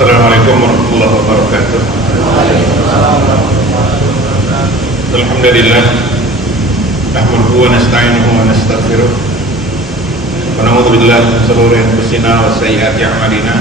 Assalamualaikum warahmatullahi wabarakatuh. Alhamdulillah, nahmaduhu wa nasta'inuhu wa nastaghfiruh wa na'udzu billahi min shururi anfusina wa sayyiati a'malina.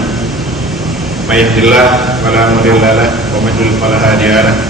May yahdihillahu fala mudilla lahu wa may yudlil fala hadiya lahu.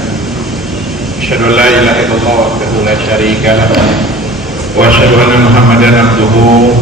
Asyhadu an la ilaha illallah wahdahu la syarika lahu wa asyhadu anna Muhammadan abduhu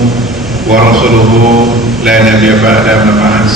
wa rasuluhu la nabiyya ba'da ma ba'd.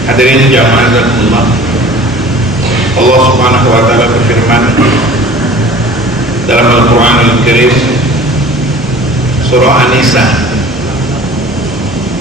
Hadirin jamaah Allah, Allah Subhanahu wa taala berfirman dalam Al-Qur'an Al-Karim surah An-Nisa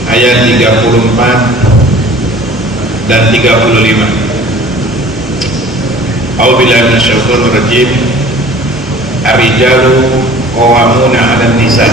ayat 34 dan 35. A'udzubillahi minasyaitonir rajim. Ar-rijalu qawwamuna 'alan nisa.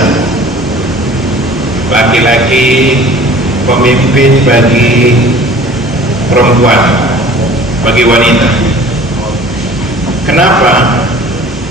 Laki-laki pemimpin bagi perempuan, bagi wanita. Kenapa?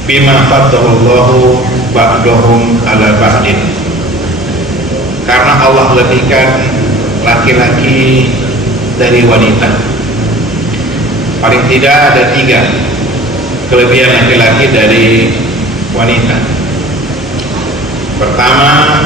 Bima faddallahu ba'dahum ala ba'din. Karena Allah lebihkan laki-laki dari wanita. Paling tidak ada 3 kelebihan laki-laki dari wanita. Pertama,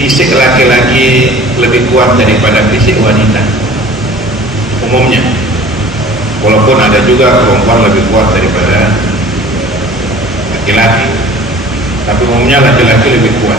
fisik laki-laki lebih kuat daripada fisik wanita. Umumnya, walaupun ada juga perempuan lebih kuat daripada laki-laki, tapi umumnya laki-laki lebih kuat.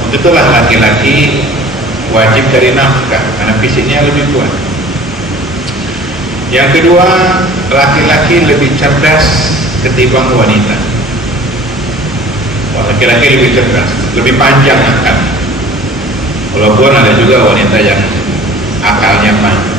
Untuk itulah laki-laki wajib dari nafkah karena fisiknya lebih kuat. Yang kedua, laki-laki lebih cerdas ketimbang wanita. Laki-laki lebih cerdas, lebih panjang akal. Walaupun ada juga wanita yang akalnya panjang.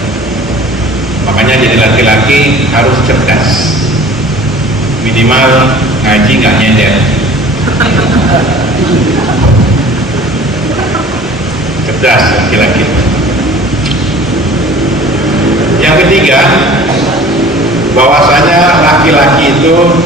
Makanya jadi laki-laki harus cerdas, minimal ngaji nggak nyender. Cerdas laki-laki. Yang ketiga, bahwasanya laki-laki itu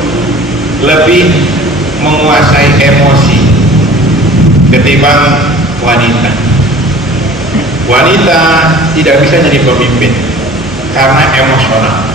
lebih menguasai emosi ketimbang wanita. Wanita tidak bisa jadi pemimpin karena emosional.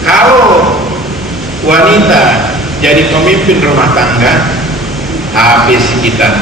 Kalau wanita jadi pemimpin rumah tangga, habis kita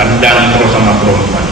tendang terus sama perempuan.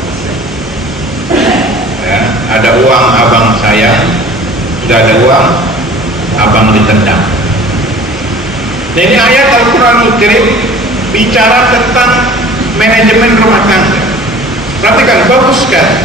Ya, ada uang abang sayang, sudah ada uang abang ditendang. Nah, ini ayat Al-Quranul Karim bicara tentang manajemen rumah tangga. Perhatikan, bagus kan?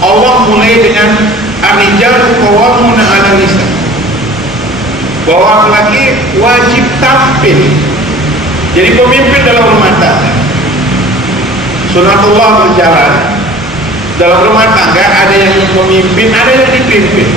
Allah mulai dengan ar-rijalu qawwamuna 'alan nisa. Bahwa laki wajib tampil jadi pemimpin dalam rumah tangga. Sunatullah berjalan dalam rumah tangga, ada yang memimpin, ada yang dipimpin.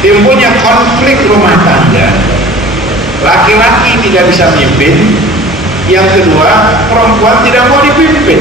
Timbulnya konflik rumah tangga. Laki-laki tidak bisa memimpin, yang kedua perempuan tidak mau dipimpin,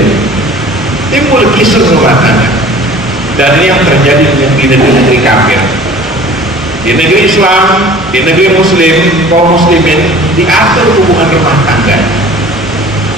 timbul kisruh rumah tangga. Dan ini yang terjadi di negeri-negeri kafir. Di negeri Islam, di negeri Muslim, kaum muslimin diatur hubungan rumah tangga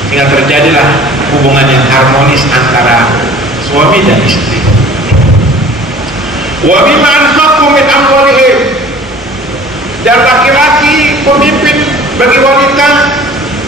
sehingga terjadilah hubungan yang harmonis antara suami dan istri. Wa bima anfaqu min amwalihim. Dan laki-laki pemimpin bagi wanita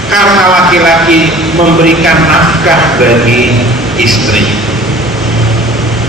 karena laki-laki memberikan nafkah bagi istri.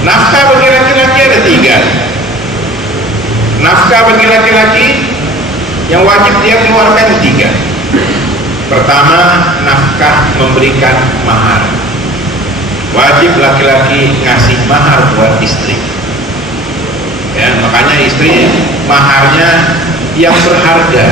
Nafkah bagi laki-laki ada 3. Nafkah bagi laki-laki yang wajib dia keluarkan 3. Pertama, nafkah memberikan mahar. Wajib laki-laki ngasih mahar buat istri. Ya, makanya istri maharnya yang berharga,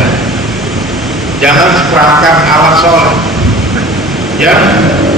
jangan seperangkat alat sholat. Ya,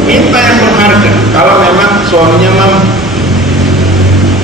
minta yang berharga. Kalau memang suaminya mampu.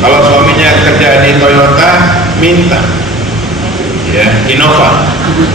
Kalau suaminya kerja di Toyota, minta ya Innova.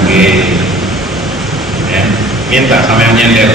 Ya, minta sama yang nyender.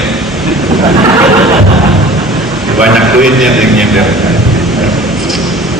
Banyak duitnya yang nyender.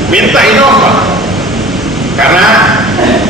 Minta Innova. Karena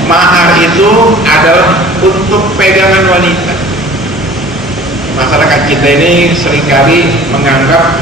mahar itu adalah untuk pegangan wanita. Masyarakat kita ini seringkali menganggap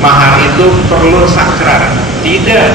mahar itu perlu sakral. Tidak,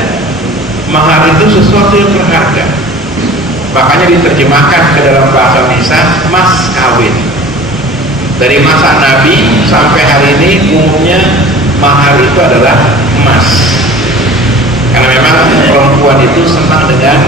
mahar itu sesuatu yang berharga. Makanya diterjemahkan ke dalam bahasa Indonesia mas kawin. Dari masa Nabi sampai hari ini umumnya mahar itu adalah emas, karena memang perempuan itu senang dengan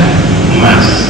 emas.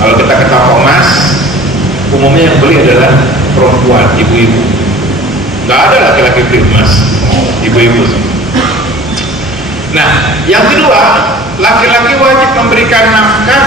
Kalau kita ke toko emas, umumnya yang beli adalah perempuan, ibu-ibu. Nggak ada laki-laki beli emas, ibu-ibu. Nah, yang kedua, laki-laki wajib memberikan nafkah,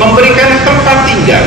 memberikan tempat tinggal.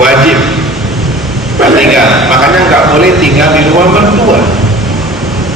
Wajib tempat tinggal, makanya nggak boleh tinggal di rumah mertua.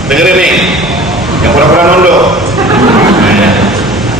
Dengerin nih, yang pura-pura nunduk.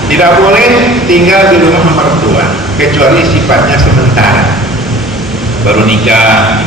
Tidak boleh tinggal di rumah mertua kecuali sifatnya sementara. Baru nikah,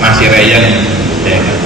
masih reyen, ya kan?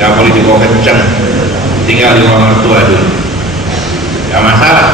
Nggak boleh dibawa kenceng, tinggal di rumah mertua dulu. Nggak masalah.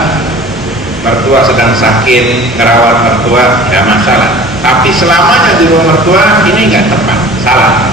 Mertua sedang sakit, ngerawat mertua, nggak masalah. Tapi selamanya di rumah mertua ini nggak tepat, salah.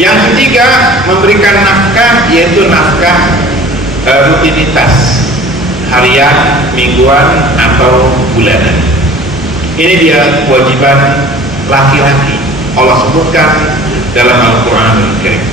Yang ketiga, memberikan nafkah, yaitu nafkah rutinitas harian, mingguan, atau bulanan. Ini dia kewajiban laki-laki. Allah sebutkan dalam Al-Quran Al-Karim.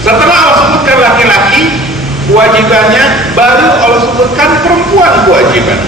Setelah Allah sebutkan laki-laki kewajibannya, baru Allah sebutkan perempuan kewajiban.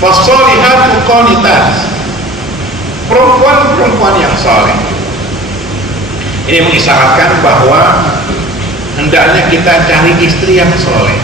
Fassolihatu qanitat, perempuan-perempuan yang saleh. Ini mengisyaratkan bahwa hendaknya kita cari istri yang soleh,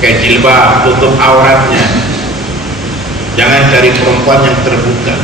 pakai jilbab, tutup auratnya. Jangan cari perempuan yang terbuka.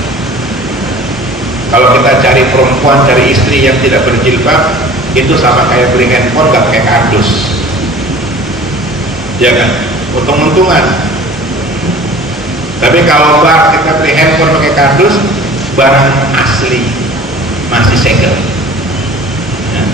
Kalau kita cari perempuan, cari istri yang tidak berjilbab, itu sama kayak beli handphone gak pakai kardus, ya kan? Untung-untungan. Tapi kalau kita beli handphone pakai kardus, barang asli, masih segel. Ya.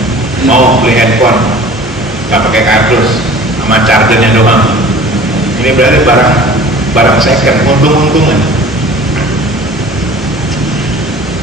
Mau beli handphone gak pakai kardus, sama chargernya doang, ini berarti barang second, untung-untungan.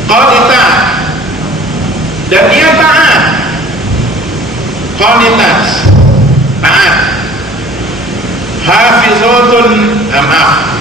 Qanitat, dan dia taat. Qanitat, taat. Hafizatun,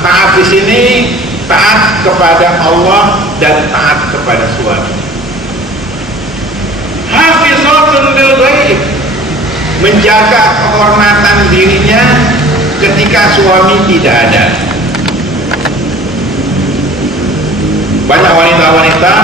taat di sini taat kepada Allah dan taat kepada suami. Hafizatun lil ghaib, menjaga kehormatan dirinya ketika suami tidak ada. Banyak wanita-wanita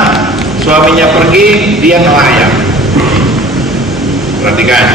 suaminya pergi, dia nelayan. Perhatikan,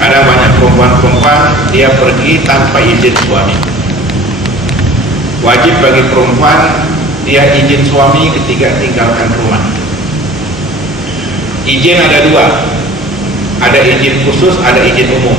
kadang banyak perempuan-perempuan dia pergi tanpa izin suami. Wajib bagi perempuan dia izin suami ketika tinggalkan rumah. Izin ada dua, ada izin khusus, ada izin umum.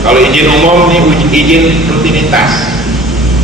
Kalau izin umum ini izin rutinitas,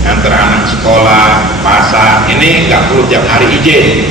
antara anak sekolah, pasar, ini nggak perlu tiap hari izin.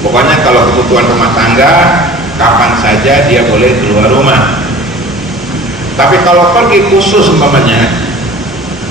Pokoknya kalau kebutuhan rumah tangga, kapan saja dia boleh keluar rumah. Tapi kalau pergi khusus umpamanya,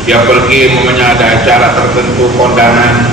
dia pergi umpamanya ada acara tertentu, kondangan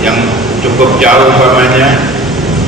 yang cukup jauh umpamanya,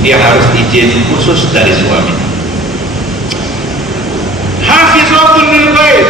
dia harus izin khusus dari suami. Hafizatul lil ghaib,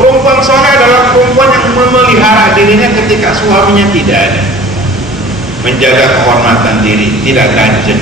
perempuan saleh adalah perempuan yang memelihara dirinya ketika suaminya tidak ada, menjaga kehormatan diri, tidak ganjen.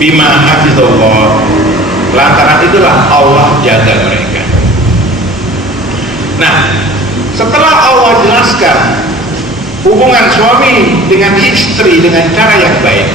Bima hafizallah, lantaran itulah Allah jaga mereka. Nah, setelah Allah jelaskan hubungan suami dengan istri dengan cara yang baik,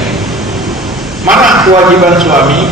mana kewajiban suami,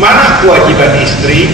mana kewajiban istri.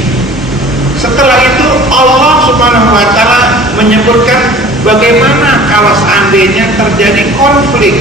Setelah itu Allah Subhanahu wa ta'ala menyebutkan bagaimana kalau seandainya terjadi konflik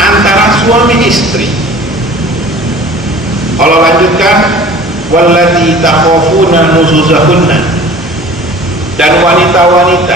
antara suami istri. Allah lanjutkan, wallati takhafuna nuzuzahunna, dan wanita-wanita,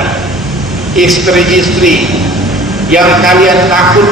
istri-istri yang kalian takut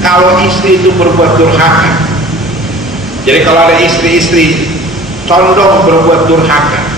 kalau istri itu berbuat durhaka. Jadi kalau ada istri-istri condong berbuat durhaka,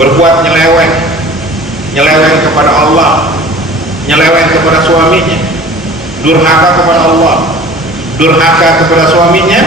berbuat nyeleweng kepada Allah, nyeleweng kepada suaminya, durhaka kepada Allah, durhaka kepada suaminya,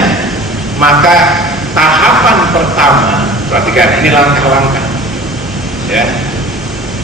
maka tahapan pertama, perhatikan ini langkah-langkah ya.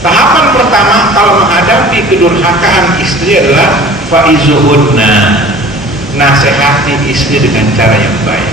Tahapan pertama kalau menghadapi kedurhakaan istri adalah faizuhunna, nasihati istri dengan cara yang baik.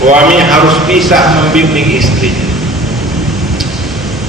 Suami harus bisa membimbing istrinya.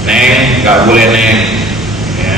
Neng, nggak boleh neng ya.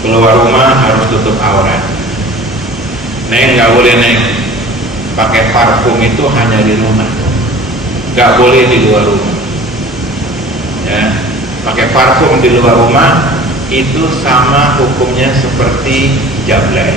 Keluar rumah harus tutup aurat. Neng, nggak boleh neng pakai parfum itu hanya di rumah, nggak boleh di luar rumah ya. Pakai parfum di luar rumah itu sama hukumnya seperti jablay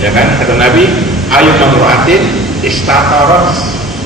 ya kan, kata Nabi, ayu mamru'atin istatarat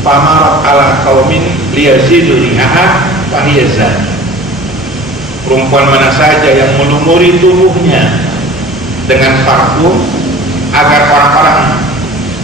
famarat ala qaumin liyazidu rihaha fahiyazan. Perempuan mana saja yang melumuri tubuhnya dengan parfum agar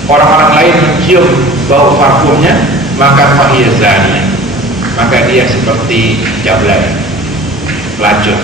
orang-orang lain mencium bau parfumnya, maka fahiyazan, maka dia seperti jablay, pelacur.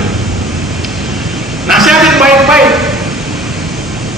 Nasihatin baik-baik,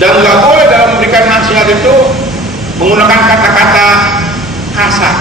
dan nggak boleh dalam memberikan nasihat itu menggunakan kata-kata kasar.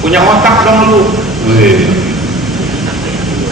Punya otak dong lu.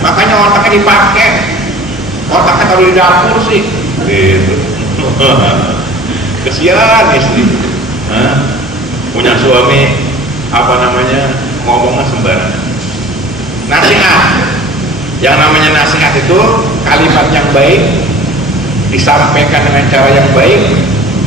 Makanya otaknya dipakai, otaknya taruh di dapur sih gitu. Kesian istri punya suami apa namanya, ngomongnya sembarangan. Nasihat, yang namanya nasihat itu kalimat yang baik disampaikan dengan cara yang baik,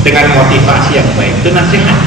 dengan motivasi yang baik, itu nasihat.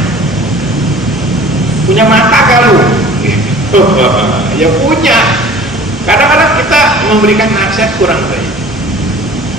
Punya mata kalau ya punya. Kadang-kadang kita memberikan nasihat kurang baik.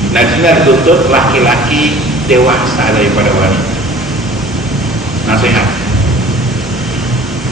Nah, ini dituntut laki-laki dewasa daripada wanita. Nasihat.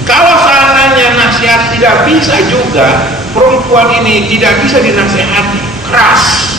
Kalau seandainya nasihat tidak bisa juga, perempuan ini tidak bisa dinasihati, keras,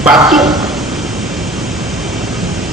batu,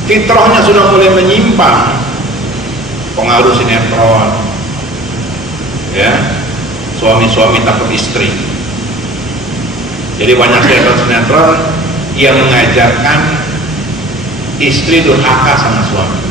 fitrahnya sudah mulai menyimpang, pengaruh sinetron ya, suami-suami takut istri. Jadi banyak sinetron yang mengajarkan istri durhaka sama suami.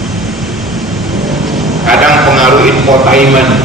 Kadang pengaruh infotainment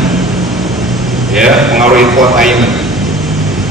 ya, pengaruh infotainment,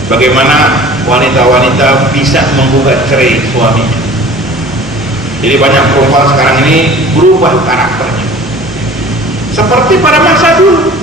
bagaimana wanita-wanita bisa menggugat cerai suaminya. Jadi banyak perempuan sekarang ini berubah karakternya seperti pada masa dulu.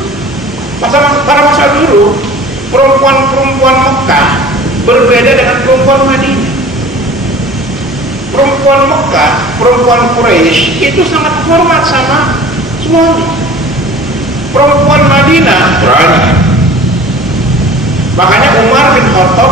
Pada masa dulu perempuan-perempuan Mekah berbeda dengan perempuan Madinah. Perempuan Mekah, perempuan Quraisy itu sangat hormat sama suami. Perempuan Madinah berani. Makanya Umar bin Khattab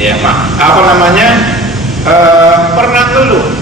ya pernah ngeluh,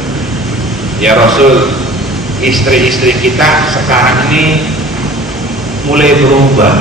ya Rasul, istri-istri kita sekarang ini mulai berubah.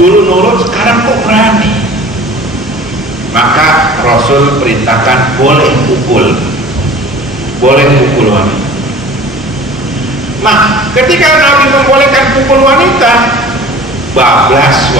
Dulu nurut, sekarang kok berani. Maka Rasul perintahkan boleh pukul wanita. Nah, ketika Nabi membolehkan pukul wanita, bablas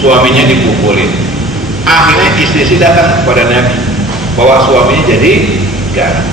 suaminya dipukulin. Akhirnya istri datang kepada Nabi bahwa suaminya jadi garang.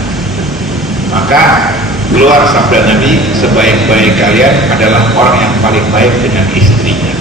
Maka keluar sabda Nabi, sebaik-baik kalian adalah orang yang paling baik dengan istrinya.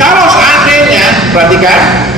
Kalau seandainya, perhatikan,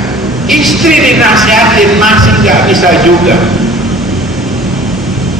istri dinasihatin masih nggak bisa juga,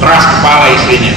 keras kepala istrinya,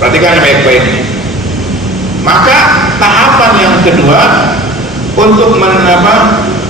perhatikan baik-baik. Maka tahapan yang kedua untuk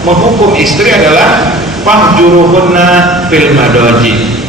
menghukum istri adalah fahjuruhunna fil madaji,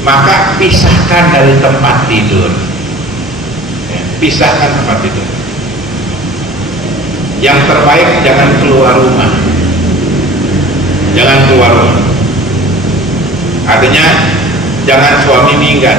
maka pisahkan dari tempat tidur ya, pisahkan tempat tidur. Yang terbaik jangan keluar rumah, artinya jangan suami minggat.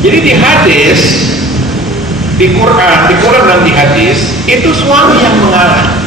Jadi di hadis, di Quran dan di hadis itu suami yang mengalah,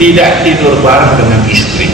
tidak tidur bareng dengan istri.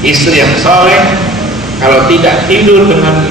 Istri yang soleh kalau tidak tidur dengan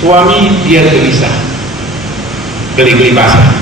suami, dia gelisah, geli-geli basah.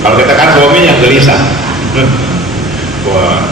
Kalau kita kan suami yang gelisah, wah,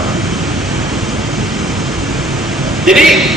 Jadi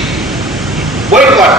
boykot,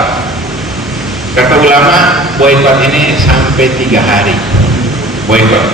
kata ulama, boykot ini sampai 3 hari boykot.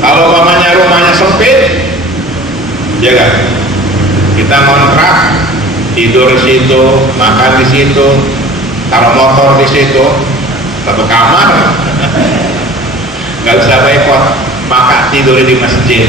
Kalau mamanya rumahnya sempit, ya kan, kita kontrak, tidur di situ, makan di situ, taruh motor di situ, satu kamar, nggak bisa boykot, maka tidur di masjid.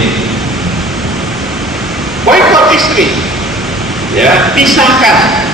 Boykot istri, ya, pisahkan,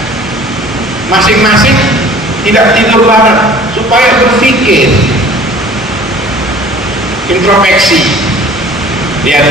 masing-masing tidak tidur bareng supaya berpikir, introspeksi. Lihat,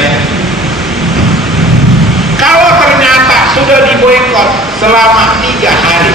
kalau ternyata sudah diboykot selama 3 hari,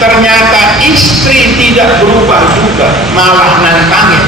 ternyata istri tidak berubah juga, malah nantangin,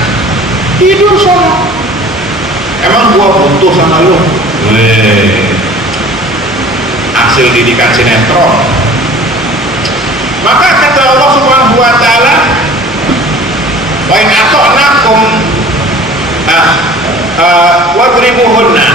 tidur sono, emang gua butuh sama lu? Hasil didikan sinetron. Maka kata Allah Subhanahu wa taala, wa in ata'nakum wadribuhunna,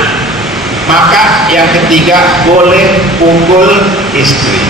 maka yang ketiga boleh pukul istri,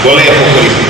boleh pukul istri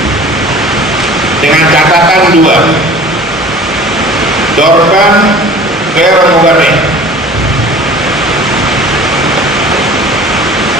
dengan catatan 2, dorban ghairu mubarrih.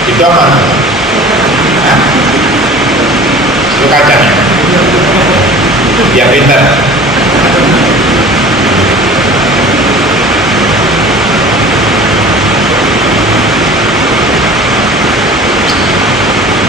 Itu apa? Itu kacanya ya, pintar.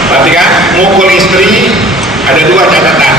Perhatikan, mukul istri ada 2 catatan.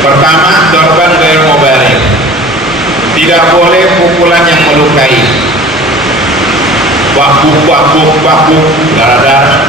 Pertama, dorban ghairu mubarrih, tidak boleh pukulan yang melukai, bakbuk, darah-darah,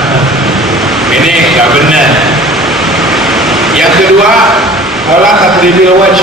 ini gak benar. Yang kedua, wala tadribil wajh,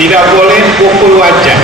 tidak boleh pukul wajah,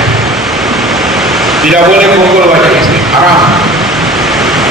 tidak boleh pukul wajah istri, haram,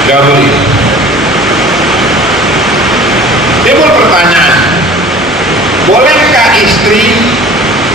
gak boleh. Timbul pertanyaan, bolehkah istri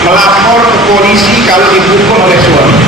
melapor ke polisi kalau dipukul oleh suami?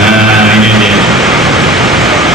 Nah, ini dia,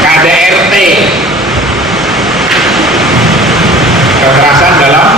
KDRT, kekerasan dalam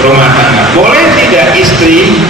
rumah tangga. Boleh tidak istri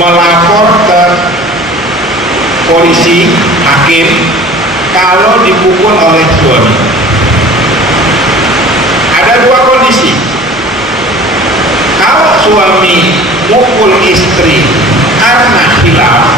melapor ke polisi, hakim, kalau dipukul oleh suami? Ada 2 kondisi. Kalau suami mukul istri karena hilaf,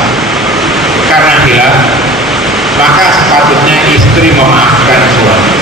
maka sepatutnya istri memaafkan suami,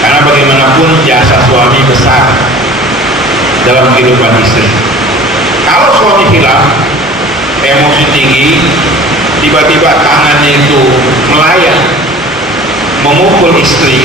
karena bagaimanapun jasa suami besar dalam kehidupan istri. Kalau suami hilaf, emosi tinggi, tiba-tiba tangannya itu melayang memukul istri,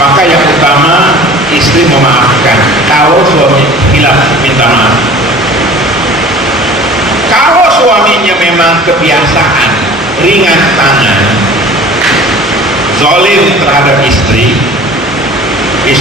maka yang utama istri memaafkan. Kalau suami hilaf, minta maaf. Kalau suaminya memang kebiasaan ringan tangan, zalim terhadap istri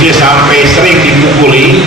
sampai sering dipukuli,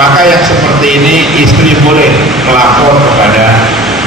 maka yang seperti ini istri boleh melapor kepada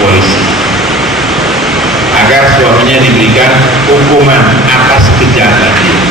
polisi agar suaminya diberikan hukuman atas kejahatan dia.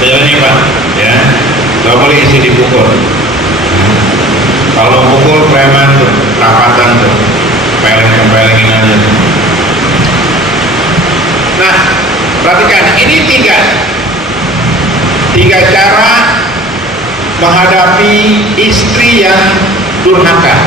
Betul nih Pak, ya, nggak boleh istri dipukul. Kalau pukul preman tuh, rapatan tuh, pelengin aja tuh. Nah, perhatikan, ini tiga cara menghadapi istri yang durhaka.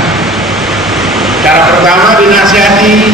Cara pertama, dinasihati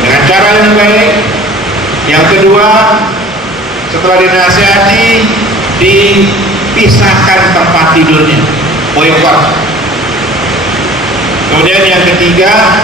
dengan cara yang baik. Yang kedua, setelah dinasihati, dipisahkan tempat tidurnya, boykot. Kemudian yang ketiga,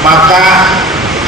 maka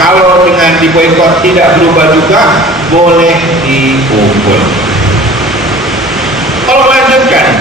kalau dengan diboykot tidak berubah juga, boleh dipukul. Kalau lanjutkan,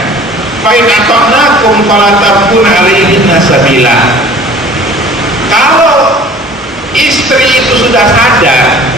fa'in ata'nakum fala tabghun 'alaihinna sabila. Kalau istri itu sudah sadar,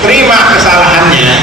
terima kesalahannya,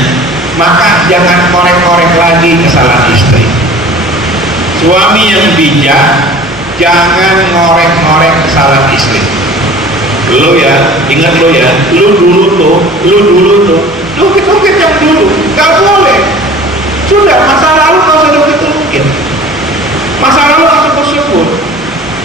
maka jangan korek-korek lagi kesalahan istri. Suami yang bijak jangan ngorek-ngorek kesalahan istri. Lo ya, ingat lo ya, lu dulu tuh, ungkit yang dulu, nggak boleh. Sudah, masa lalu nggak usah diungkit. Masa lalu langsung bersyukur,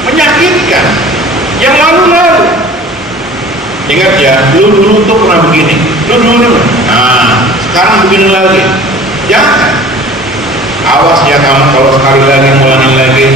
menyakitkan. Yang lalu. Ingat ya, lu dulu tuh pernah begini, lu dulu. Nah, sekarang begini lagi. Jangan. Awas ya kamu kalau sekali lagi ngulangin lagi.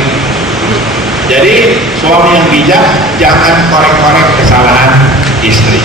Jadi suami yang bijak jangan korek-korek kesalahan istri.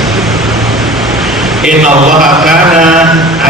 Innallaha kana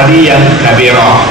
aliyan kabira.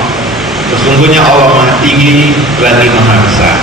Sesungguhnya Allah Maha Tinggi lagi Maha Besar.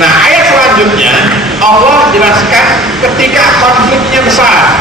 Nah, ayat selanjutnya Allah jelaskan ketika konfliknya besar.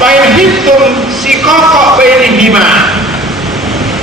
Bain hitum sikoko bainihima.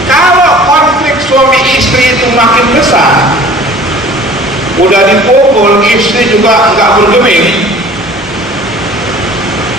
Kalau konflik suami istri itu makin besar, udah dipukul, istri juga nggak bergeming,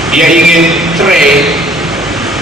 dia ingin cerai,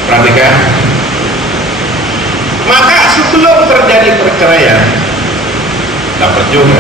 perhatikan. Maka sebelum terjadi perceraian, dapat juga.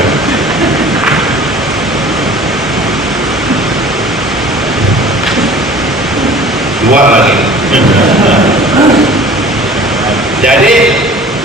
Dua lagi. Jadi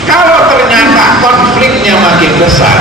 kalau ternyata konfliknya makin besar,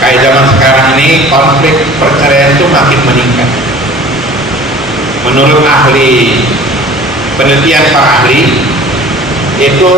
kayak zaman sekarang ini konflik perceraian itu makin meningkat. Menurut ahli, penelitian para ahli, itu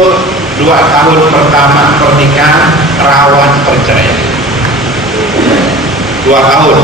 2 tahun pertama pernikahan rawan perceraian. 2 tahun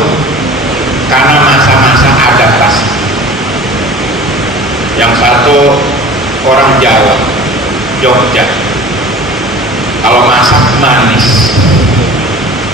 karena masa-masa adaptasi. Yang satu orang Jawa, Jogja, kalau masak manis.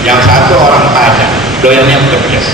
Yang satu orang Padang, doyannya pedas.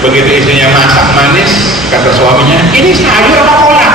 Begitu istrinya masak manis, kata suaminya, ini sayur apa kolak?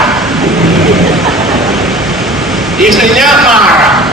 Istrinya marah,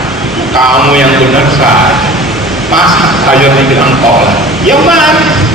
kamu yang benar saja, masak sayur dibilang kolak, ya manis.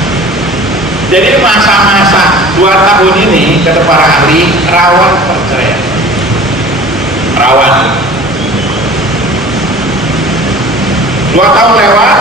Jadi masa-masa 2 tahun ini kata para ahli rawan perceraian. Rawan. 2 tahun lewat,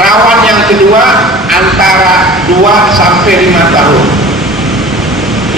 rawan yang kedua antara 2 sampai 5 tahun.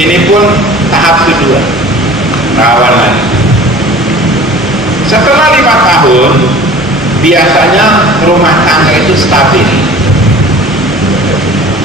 Ini pun tahap kedua, rawan lagi. Setelah 5 tahun, biasanya rumah tangga itu stabil.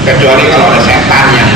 Kecuali kalau ada setan yang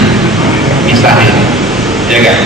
misahin, ya kan?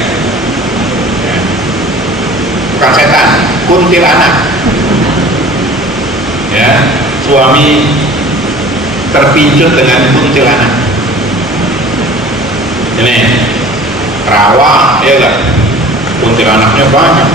Bukan setan, kuntilanak. Ya, suami terpincut dengan kuntilanak. Ini rawa, ya kan? Kuntilanaknya banyak.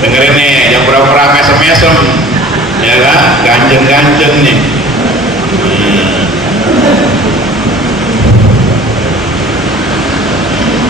Dengerin nih, yang pura-pura mesem-mesem, ya kan? Ganjeng-ganjeng nih.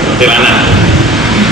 Kuntilanak.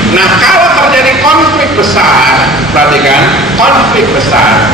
Nah, kalau terjadi konflik besar, perhatikan, konflik besar,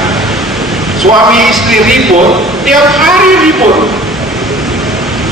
suami istri ribut, tiap hari ribut.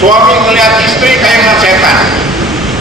Suami melihat istri kayak ngeliat setan,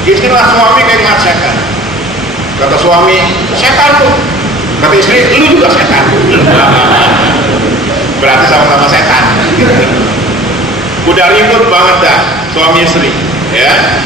istri lah suami kayak ngeliat setan. Kata suami, setan tuh. Kata istri, lu juga setan. Berarti sama-sama setan. Udah ribut banget dah suami istri, ya.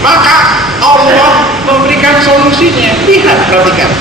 Maka Allah memberikan solusinya. Lihat, perhatikan.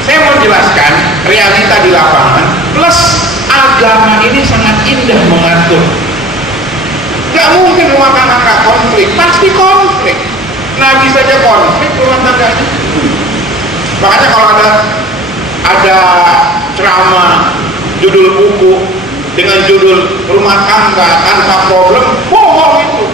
Saya mau jelaskan realita di lapangan plus agama ini sangat indah mengatur. Gak mungkin rumah tangga gak konflik, pasti konflik. Nabi saja konflik rumah tangganya. Makanya kalau ada ceramah judul buku dengan judul rumah tangga tanpa problem, bohong itu,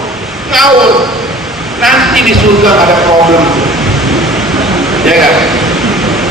ngawur. Nanti di surga ada problem, ya kan?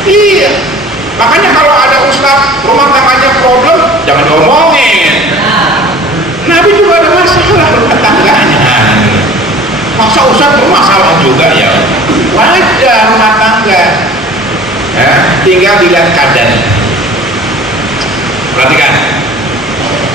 Iya. Makanya kalau ada ustaz rumah tangganya problem, jangan diomongin. Nabi juga ada masalah rumah tangganya. Masa ustaz bermasalah juga ya? Wajar rumah tangga. Ya, tinggal dilihat keadaannya. Perhatikan.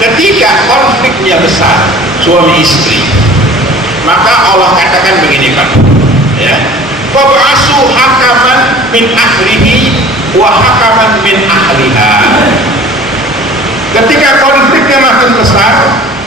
Ketika konfliknya besar suami istri, maka Allah katakan begini Pak, ya, fab'asu hakaman min ahlihi wa hakaman min ahliha. Ketika konfliknya makin besar,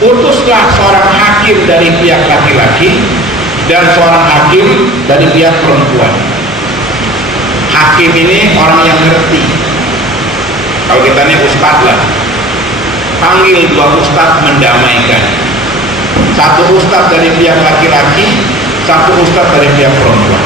utuslah seorang hakim dari pihak laki-laki dan seorang hakim dari pihak perempuan. Hakim ini orang yang ngerti. Kalau kita ini ustadz lah, panggil dua ustadz mendamaikan. Satu ustadz dari pihak laki-laki, satu ustadz dari pihak perempuan.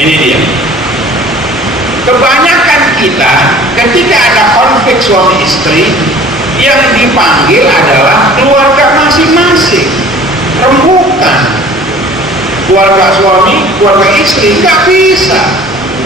Ini dia. Kebanyakan kita ketika ada konflik suami istri, yang dipanggil adalah keluarga masing-masing, rembukan. Keluarga suami, keluarga istri, nggak bisa.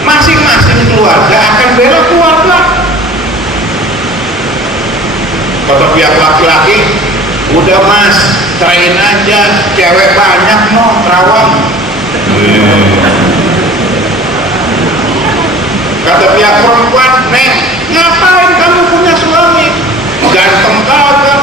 Masing-masing keluarga akan bela keluarga. Kata pihak laki-laki, udah mas, ceraiin aja, cewek banyak no, terawang. Kata pihak perempuan, Nek, ngapain kamu punya suami? Ganteng kagak,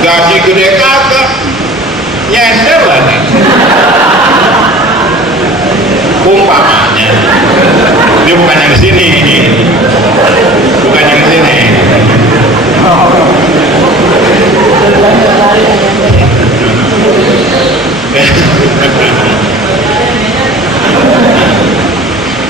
gaji gede kagak, nyender lah nih. Umpamanya, dia bukan yang kesini, bukan yang kesini.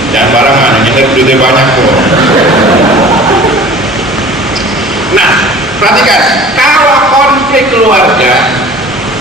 Jangan barengan, nyender duitnya banyak kok. Nah, perhatikan, kalau konflik keluarga,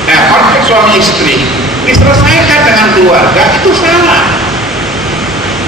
konflik suami istri diselesaikan dengan keluarga, itu salah.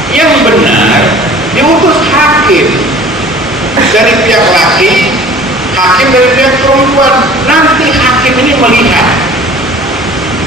Yang benar diutus hakim dari pihak laki, hakim dari pihak perempuan. Nanti hakim ini melihat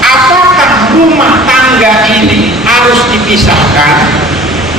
apakah rumah tangga ini harus dipisahkan,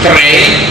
cerai,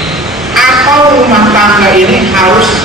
atau rumah tangga ini harus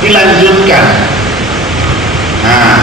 dilanjutkan. Nah,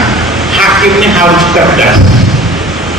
hakimnya harus cerdas,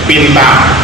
pintar.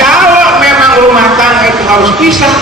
Kalau memang rumah tangga itu harus pisah.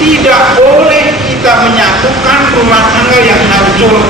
Tidak boleh kita menyatukan rumah tangga yang hancur.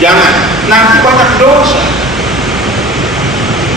Jangan, nanti banyak dosa.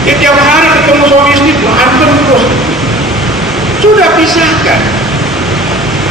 Tiap hari ketemu suami istri berantem terus. Sudah pisahkan.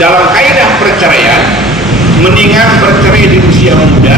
Dalam kaidah perceraian, mendingan bercerai di usia muda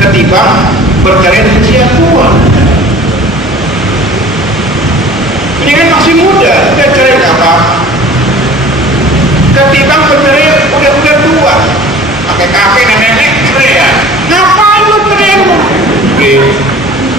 ketimbang bercerai di usia tua. Mendingan masih muda, udah cerai nggak apa-apa. Ketimbang bercerai udah tua, pakai kafe nenek cerai ya. Ngapain lu cerai lu?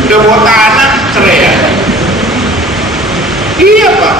Udah buat anak cerai ya. Iya pak,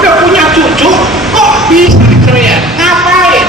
udah punya cucu, kok bisa cerai? Ngapain?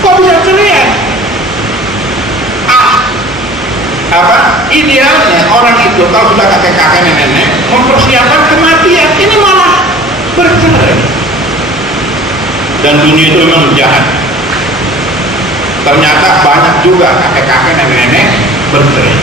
Kok bisa cerai? Idealnya orang itu kalau sudah kakek-kakek nenek mempersiapkan kematian, ini malah bercerai. Dan dunia itu memang jahat. Ternyata banyak juga kakek-kakek nenek bercerai.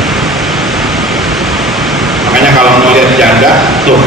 Makanya kalau mau lihat janda tuh,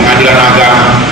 pengadilan agama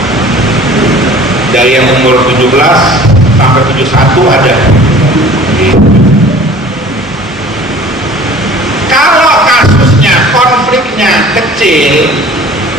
dari yang umur 17 sampai 71 ada. Kalau kasusnya konfliknya kecil,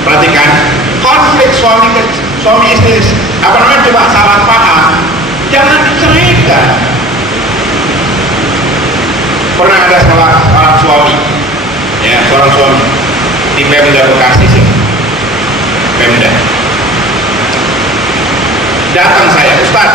perhatikan, konflik suami istri coba salah paham, jangan diceraikan. Pernah ada seorang suami, ya seorang suami di Pemda Bekasi sih, Pemda. Datang saya, Ustaz,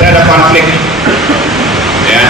saya ada konflik, ya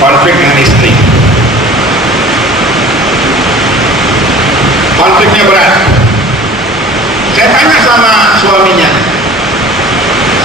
konflik dengan istri. Konfliknya berat. Saya tanya sama suaminya,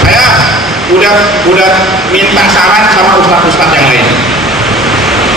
saya udah minta saran sama ustaz-ustaz yang lain.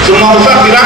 Semua ustaz bilang,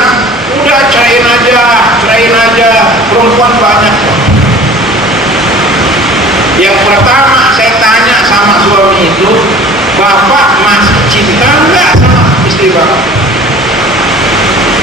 udah ceraiin aja, perempuan banyak. Yang pertama saya tanya sama suami itu, bapak masih cinta nggak sama istri bapak?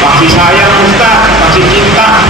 Masih sayang ustaz, masih cinta.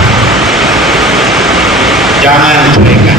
Jangan ceraikan,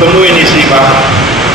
temuin istri bapak.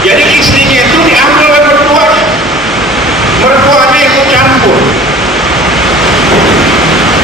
Jadi istrinya itu diambil oleh mertuanya ikut campur.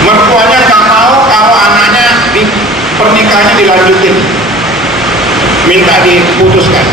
Mertuanya gak mau kalau anaknya pernikahannya dilanjutin, minta diputuskan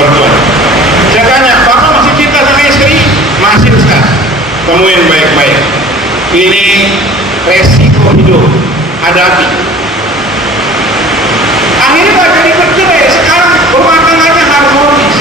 mertua. temuin baik-baik. Ini resiko hidup, hadapi. Akhirnya nggak jadi bercerai, sekarang rumah tangganya harmonis.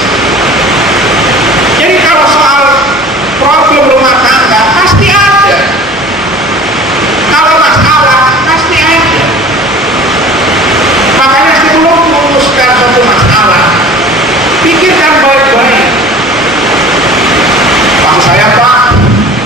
Jadi kalau soal problem rumah tangga pasti ada, kalau masalah pasti ada. Makanya sebelum memutuskan suatu masalah, pikirkan baik-baik. Maksud saya Pak,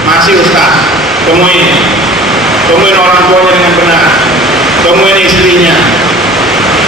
masih Ustaz, temuin orang tuanya dengan benar, temuin istrinya,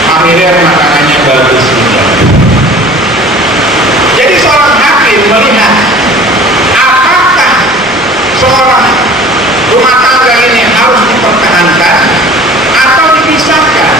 akhirnya rumah tangganya bagus. Jadi seorang hakim melihat apakah seorang rumah tangga ini harus dipertahankan atau dipisahkan.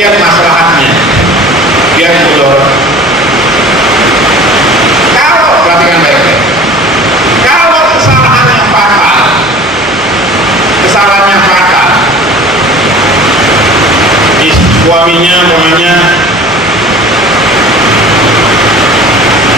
Lihat masalahnya, lihat mudarat. Kalau perhatikan baik-baik, kalau kesalahannya fatal, suaminya pokoknya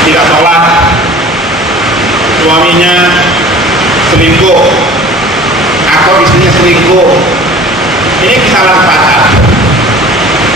tidak sholat, suaminya selingkuh atau istrinya selingkuh, ini kesalahan fatal,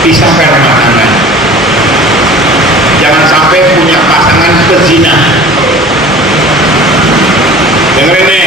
pisahkan rumah tangga. Jangan sampai punya pasangan pezina. Dengerin nih,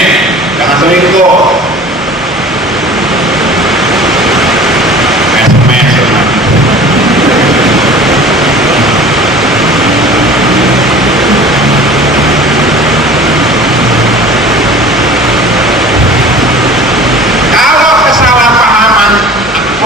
jangan selingkuh.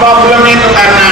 Problem itu karena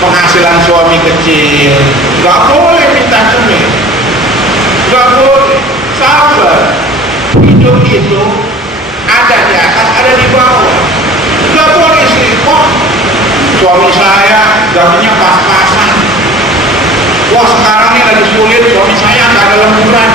penghasilan suami kecil, nggak boleh minta duit, nggak boleh. Sabar, hidup itu ada di atas, ada di bawah. Nggak boleh selingkuh. Suami saya gajinya pas-pasan. Wah sekarang ini lagi sulit, suami saya nggak ada lemburan.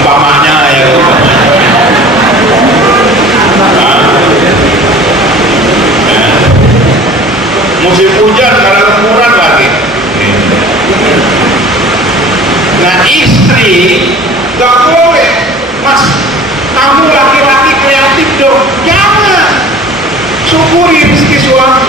Umpamanya ya. Musim hujan karena lemburan lagi. Nah istri gak boleh, Mas, kamu laki-laki kreatif dong. Jangan, syukuri rezeki suami.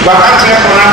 Bahkan saya pernah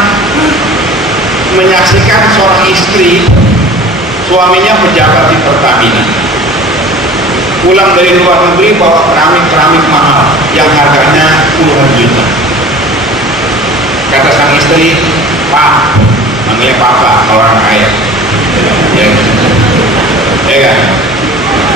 menyaksikan seorang istri, suaminya pejabat di Pertamina, pulang dari luar negeri bawa keramik mahal yang harganya puluhan juta. Kata sang istri, Pak, manggilnya Papa kalau orang kaya, ya kan?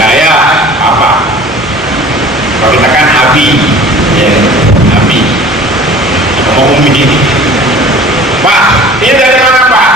Kaya Papa. Kalau kita kan Abi, ya, Abi. Mau Umi. Pak, ini dari mana Pak?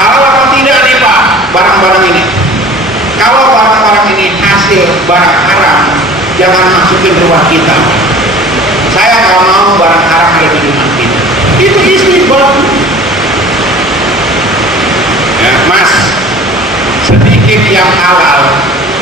Halal apa tidak nih Pak? Barang-barang ini. Kalau barang-barang ini hasil barang haram, jangan masukin rumah kita. Saya nggak mau barang haram ada di rumah kita. Itu istri bagus. Ya, Mas, sedikit yang halal,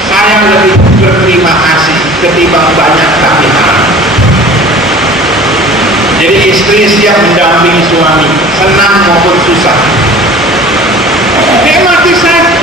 saya lebih berterima kasih ketimbang banyak tapi haram. Jadi istri siap mendampingi suami, senang maupun susah. Nikmati saja.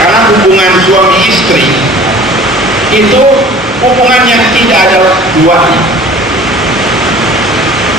Karena hubungan suami istri itu hubungan yang tidak ada duanya.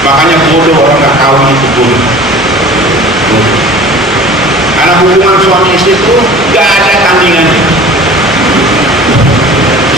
Makanya bodoh orang nggak kawin itu bodoh. Karena hubungan suami istri itu nggak ada tandingannya.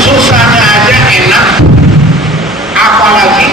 Susahnya aja enak, apalagi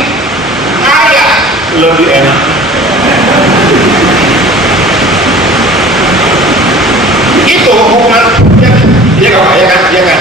kaya lebih enak. Itu hubungan ya kan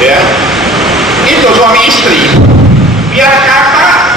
ya itu suami istri, biar kata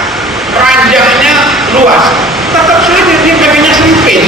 ranjangnya luas tetap saja dia pengennya sempit.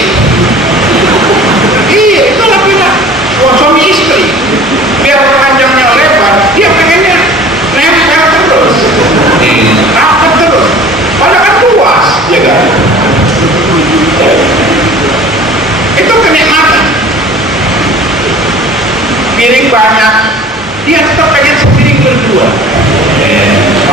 Iya, itu laki-laki suami istri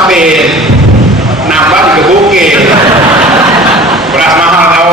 suapin, nambah digebukin, beras mahal tau.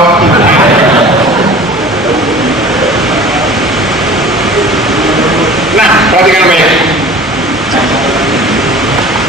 Nah, perhatikan baik.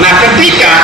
Nah, ketika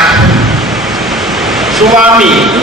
suami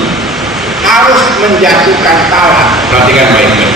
harus menjatuhkan talak, perhatikan baik-baik,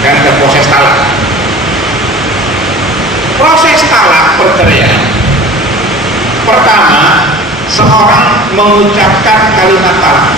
kan ada proses talak. Proses talak perceraian, pertama seorang mengucapkan kalimat talak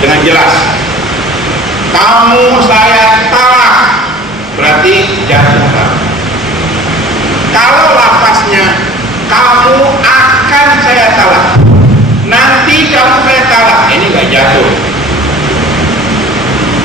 dengan jelas. Kamu saya talak, berarti jatuh talak. Kalau lafaznya kamu akan saya talak, nanti kamu saya talak, ini nggak jatuh.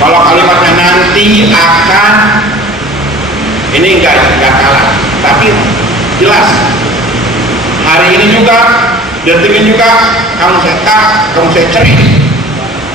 Kalau kalimatnya nanti akan, ini nggak talak, tapi jelas. Hari ini juga, detik ini juga, kamu saya talak, kamu saya cerai,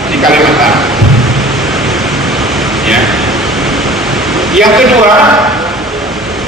di kalimat talak. Ya. Yang kedua,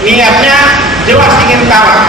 niatnya jelas ingin talak.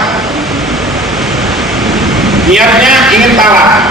Niatnya ingin talak.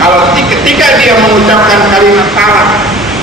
Kalau ketika dia mengucapkan kalimat talak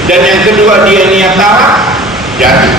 dan yang kedua dia niat talak, jatuh.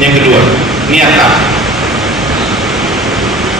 Yang kedua, niat talak.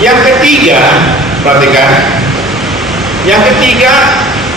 Yang ketiga, perhatikan. Yang ketiga,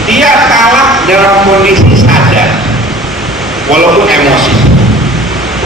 dia talak dalam kondisi sadar, walaupun emosi.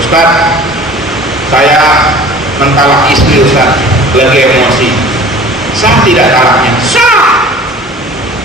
Ustaz, saya mentalak istri Ustaz, lagi emosi. Sah tidak talaknya? Sah.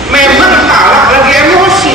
Memang talak lagi emosi.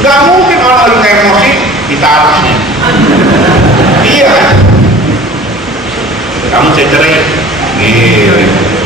Gak mungkin orang lagi emosi ditalaknya. Iya. Kamu saya cerai.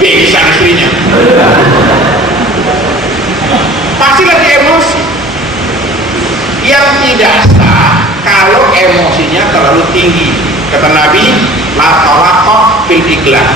Bisa istrinya. Pasti lagi emosi. Yang tidak sah kalau emosinya terlalu tinggi. Kata Nabi, la talaqa fil ikhlas.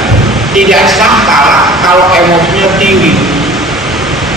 Tidak sah talak kalau emosinya tinggi,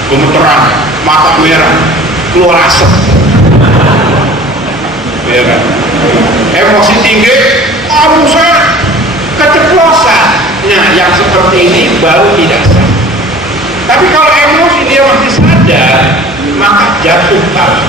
gemeteran, mata merah, keluar asap. Ya kan? Emosi tinggi, aduh saya keceplosan. Nah, yang seperti ini baru tidak sah. Tapi kalau emosi dia masih sadar, maka jatuh talak.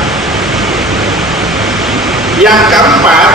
Yang keempat,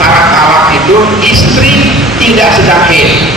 syarat talak itu istri tidak sedang haid.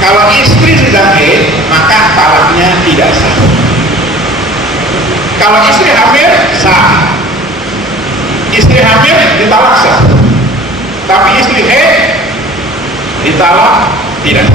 Kalau istri sedang haid, maka talaknya tidak sah. Kalau istri hamil, sah. Istri hamil ditalak sah. Tapi istri haid ditalak tidak.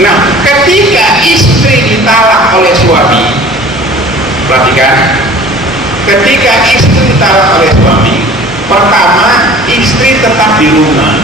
Nah, ketika istri ditalak oleh suami, perhatikan. Ketika istri ditalak oleh suami, pertama istri tetap di rumah,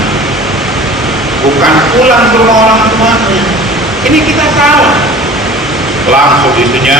bukan pulang ke rumah orang tuanya. Ini kita salah. Langsung istrinya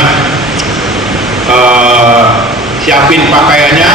siapin pakaiannya,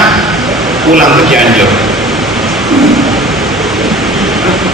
pulang ke Cianjur.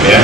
Ya.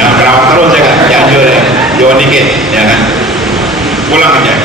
Jangan kerawat terus ya kan, Cianjur ya, jauh dikit, ya kan. Pulang aja.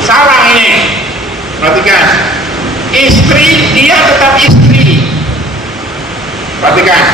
Salah ini. Perhatikan. Istri dia tetap istri. Perhatikan.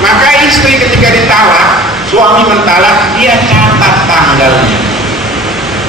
Maka istri ketika ditalak, suami mentalak, dia catat tanggalnya.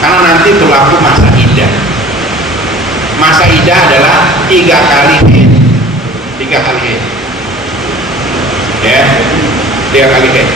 Karena nanti berlaku masa iddah. Masa iddah adalah 3 kali haid. 3 kali haid. Ya. 3 kali haid.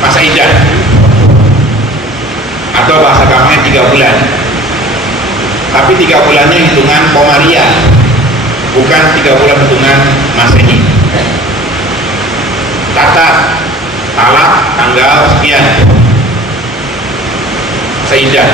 Masa iddah. Atau bahasa gampangnya 3 bulan. Tapi 3 bulannya hitungan Komariah, bukan 3 bulan hitungan Masehi. Catat talak tanggal sekian, seidah.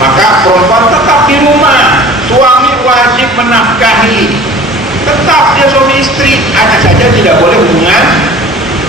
Maka perempuan tetap di rumah, suami wajib menafkahi. Tetap dia suami istri, hanya saja tidak boleh hubungan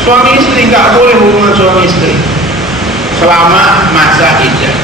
suami istri, nggak boleh hubungan suami istri selama masa iddah.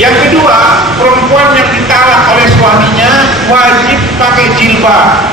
Yang kedua, perempuan yang ditalak oleh suaminya wajib pakai jilbab,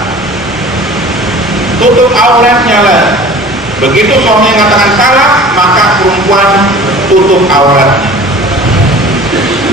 tutup auratnya lah. Begitu suami mengatakan talak, maka perempuan tutup auratnya,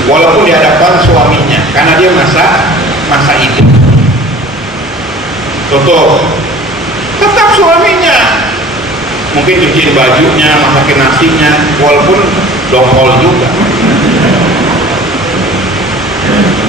walaupun di hadapan suaminya, karena dia masa iddah. Tutup. mungkin cuciin bajunya, masakin nasinya, walaupun dongkol juga.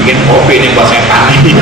Bikin kopi ini buat setan nih.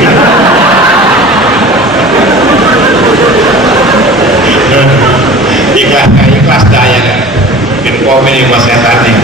Ikhlas daya kan, bikin kopi ini buat setan nih.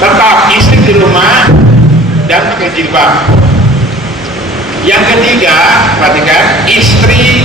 Tetap istri di rumah dan pakai jilbab. Yang ketiga, perhatikan, istri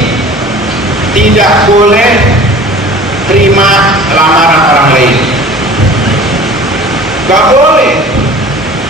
tidak boleh terima lamaran orang lain. Gak boleh.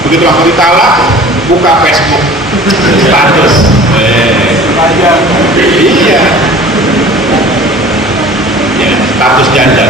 Begitu langsung ditalak, buka Facebook status. Iya. Ya, status janda.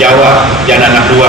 Jawab, janda anak dua.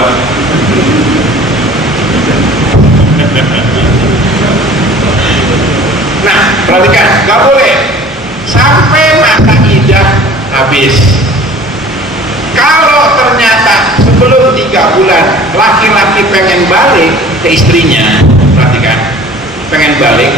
Nah, perhatikan, gak boleh sampai masa iddah habis. Kalau ternyata sebelum 3 bulan laki-laki pengen balik ke istrinya, perhatikan, pengen balik,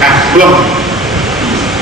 nah sebelum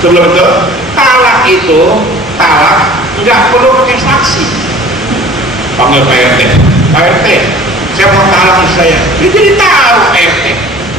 itu talak nggak perlu pakai saksi. Panggil Pak RT, Pak RT, saya mau talak istri saya. Dia jadi tahu Pak RT,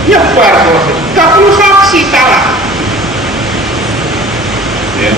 nyebar proses, nggak perlu saksi talak. Ya.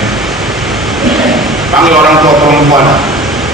Panggil orang tua perempuan,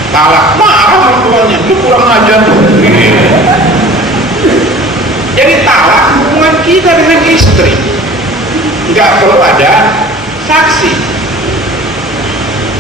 talak, marah orang tuanya, itu kurang ajar tuh. Jadi talak hubungan kita dengan istri, nggak perlu ada saksi.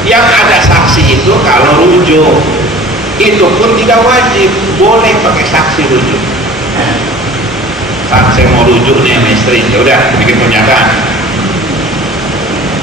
Yang ada saksi itu kalau rujuk, itu pun tidak wajib, boleh pakai saksi rujuk. Saat saya mau rujuk nih sama istri, ya udah bikin pernyataan.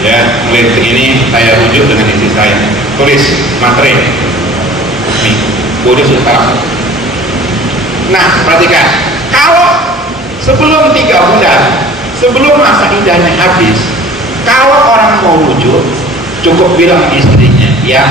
Ya, mulai ini saya rujuk dengan istri saya. Tulis materi. Nih, boleh sudah. Nah, perhatikan, kalau sebelum 3 bulan, sebelum masa iddahnya habis, kalau orang mau rujuk, cukup bilang istrinya, ya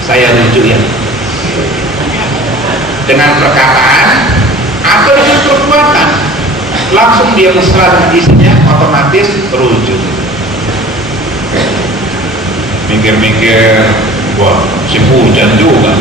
saya rujuk ya, dengan perkataan atau dengan perbuatan, langsung dia mesra dengan istrinya, otomatis rujuk. Mikir-mikir, wah si hujan juga.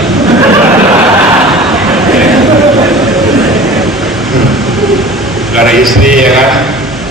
Gak ada istri ya kan,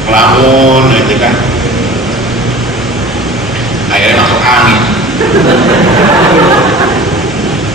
ngelamun gitu kan, akhirnya masuk angin.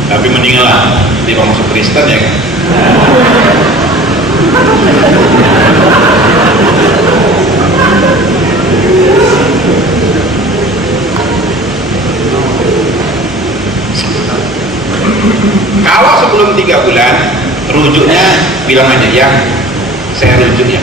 Tapi mendingan lah tiba masuk Kristen ya kan. Kalau sebelum 3 bulan rujuknya, bilang aja ya saya rujuk ya.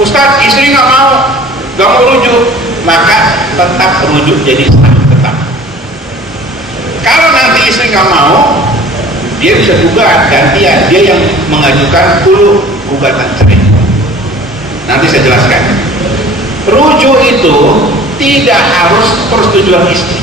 Ustadz, istri nggak mau rujuk, maka tetap rujuk jadi sah tetap. Kalau nanti istri nggak mau, dia bisa gugat gantian, dia yang mengajukan dulu gugatan cerai. Nanti saya jelaskan. Rujuk itu tidak harus persetujuan istri.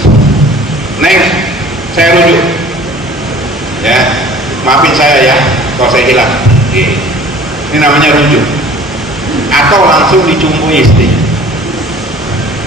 Neng, saya rujuk. Ya, maafin saya ya kalau saya hilang. Ini namanya rujuk. Atau langsung dicumbui istri.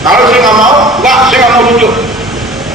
Kalau saya nggak mau, saya nggak mau rujuk,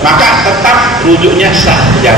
maka tetap rujuknya sah, ya.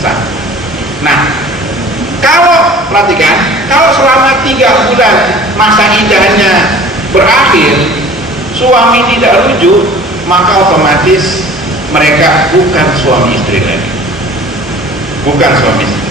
Sah. Nah, kalau perhatikan, kalau selama 3 bulan masa iddahnya berakhir, suami tidak rujuk, maka otomatis mereka bukan suami istri lagi, bukan suami istri.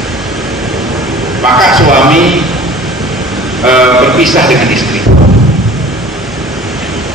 Maka suami berpisah dengan istri.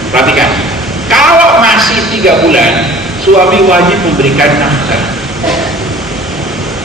Perhatikan, kalau masih 3 bulan, suami wajib memberikan nafkah.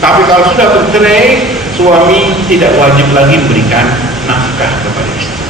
Tapi kalau sudah bercerai, suami tidak wajib lagi memberikan nafkah kepada istri.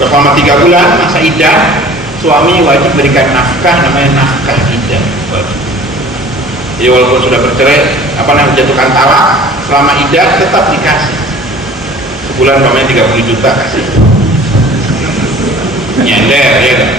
Selama 3 bulan masa iddah, suami wajib memberikan nafkah, namanya nafkah iddah. Jadi walaupun sudah bercerai, menjatuhkan talak, selama iddah tetap dikasih. Sebulan namanya 30 juta kasih. Nyender ya kan?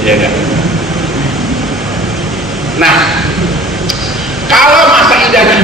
Ya kan? Nah, kalau masa iddahnya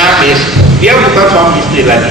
habis, dia bukan suami istri lagi.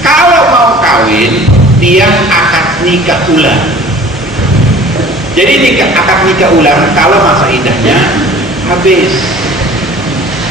Kalau mau kawin, dia akad nikah ulang. Jadi akad nikah ulang kalau masa idahnya habis.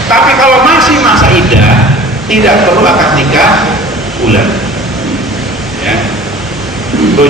Tapi kalau masih masa idah, tidak perlu akad nikah ulang. Ya. 7.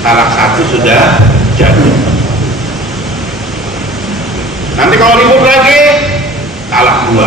Talak 1 sudah jatuh. Nanti kalau ribut lagi, talak 2.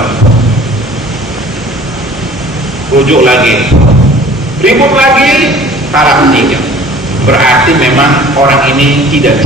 Rujuk lagi, ribut lagi, talak 3. Berarti memang orang ini tidak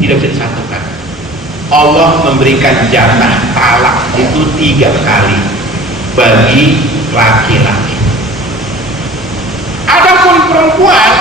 bisa disatukan. Allah memberikan jatah talak itu 3 kali bagi laki-laki. Adapun perempuan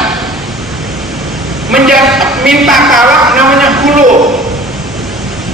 minta talak namanya hulu.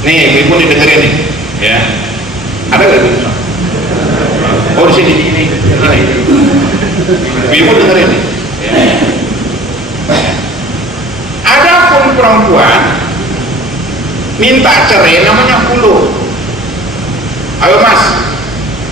Nih, ibu didengerin nih, ya. Ada nggak ibu? Oh, di sini, ini. Ibu dengerin nih. Ya. Adapun perempuan minta cerai namanya hulu. Ayo mas,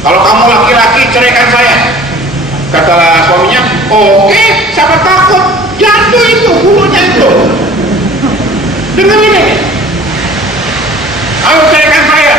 kalau kamu laki-laki ceraikan saya. Kata suaminya, oke, siapa takut, jatuh itu hulunya itu. Dengerin ini. Ayo ceraikan saya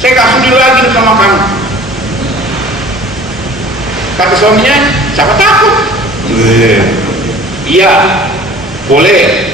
gak sudi lagi sama kamu. Kata suaminya, siapa takut? Iya, boleh.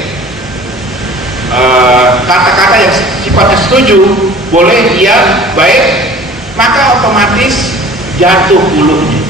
Kata-kata yang sifatnya setuju, boleh, iya, baik, maka otomatis jatuh hulunya,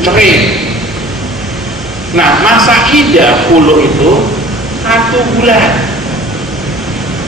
cerai. Nah, masa idah hulu itu 1 bulan.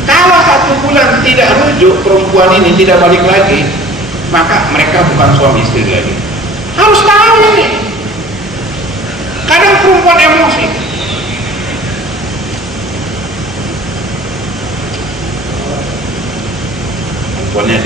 Kalau 1 bulan tidak rujuk, perempuan ini tidak balik lagi, maka mereka bukan suami istri lagi. Harus tahu ini. Kadang perempuan emosi. Perempuannya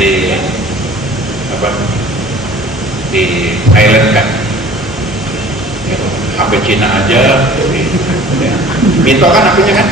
di Thailand kan, HP Cina aja, Minto kan HP-nya kan?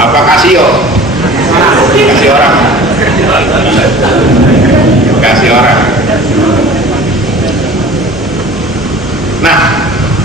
Apa Casio? Kasih orang. Kasih orang. Nah,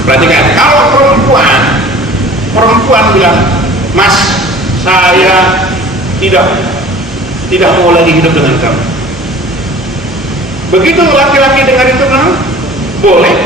perhatikan, kalau perempuan bilang, mas, saya tidak mau lagi hidup dengan kamu. Begitu laki-laki dengar itu bilang, boleh,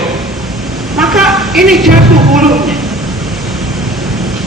maka ini jatuh hulunya.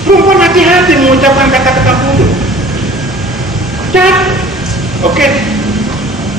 Perempuan hati-hati mengucapkan kata-kata hulu. Jatuh. Oke.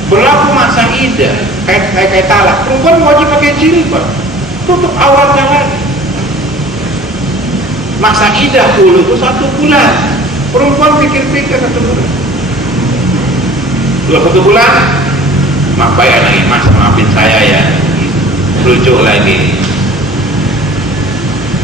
Berlaku masa idah, kayak talak. Perempuan wajib pakai jilbab, tutup auratnya lagi. Masa idah hulu itu 1 bulan. Perempuan pikir-pikir 1 bulan. 1 bulan, maaf ya lagi, mas, maafin saya ya. Rujuk lagi.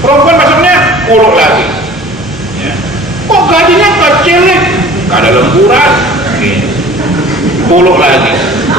Perempuan maksudnya uluk lagi. Ya. Kok gajinya kecil nih? Gak ada lemburan. Uluk lagi.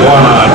Wah.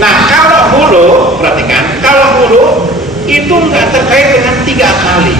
Nah, kalau hulu, perhatikan, kalau hulu itu nggak terkait dengan 3 kali.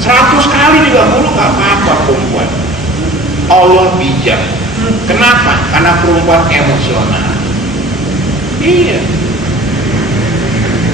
100 kali juga hulu nggak apa-apa perempuan. Allah bijak. Kenapa? Karena perempuan emosional. Iya.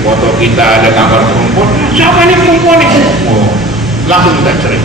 Foto kita ada gambar perempuan. Siapa ini perempuan ini? Oh, langsung kita cerai.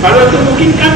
Kalau itu mungkin kan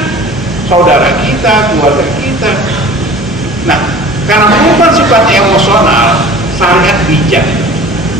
saudara kita, keluarga kita. Nah, karena perempuan sifatnya emosional, syariat bijak.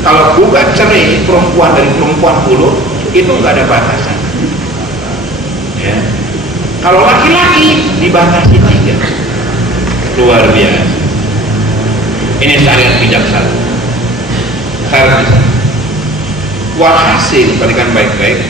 Kalau bukan cerai perempuan dari perempuan hulu, itu nggak ada batasan. Ya. Kalau laki-laki dibatasi 3. Luar biasa. Ini syariat bijaksana. Syariat bijaksana. Walhasil, perhatikan baik-baik,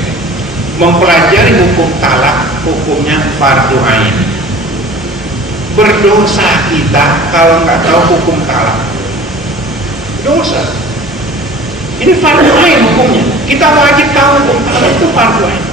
mempelajari hukum talak, hukumnya fardu ain. Berdosa kita kalau nggak tahu hukum talak. Dosa. Ini fardu ain hukumnya. Kita wajib tahu hukum talak, itu fardu ain.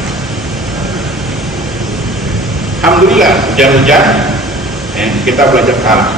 Alhamdulillah, hujan-hujan, kita belajar talak.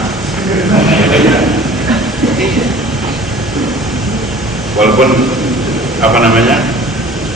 Walaupun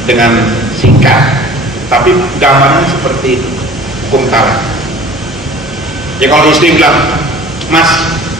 dengan singkat, tapi gambarnya seperti itu. hukum talak. Ya kalau istri bilang, mas,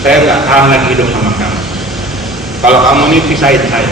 saya nggak tahan lagi hidup sama kamu, kalau kamu ini pisahin saya.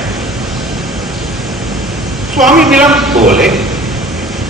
Suami bilang boleh,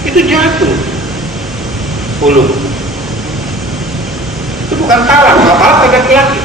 itu jatuh hulu. Itu bukan talak. Kalau talak ada laki-laki,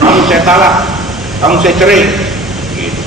kamu saya talak, kamu saya cerai gitu.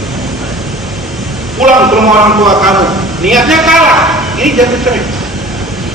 Pulang ke rumah orang tua kamu, niatnya talak, ini jatuh cerai.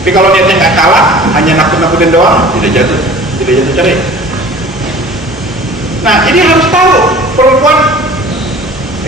Tapi kalau niatnya nggak talak, hanya nakut-nakutin doang, tidak jatuh cerai. Nah, ini harus tahu perempuan,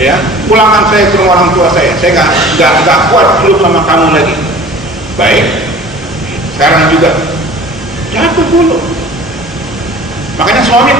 ya, pulangkan saya ke rumah orang tua saya nggak kuat hidup sama kamu lagi. Baik, sekarang juga jatuh dulu. Makanya suami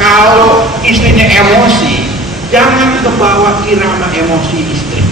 kalau istrinya emosi, jangan kebawa irama emosi istri.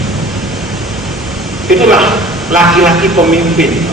Itulah laki-laki pemimpin.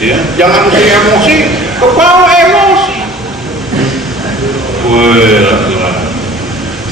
Ya, jangan mesti emosi, kebawa emosi.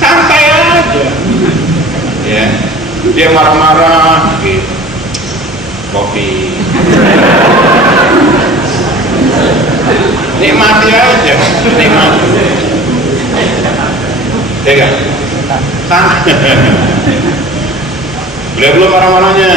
Santai aja. Ya, dia marah-marah gitu. Kopi. Nikmati aja, nikmati. Ya kan? Santai. Beliau belum marah-marahnya.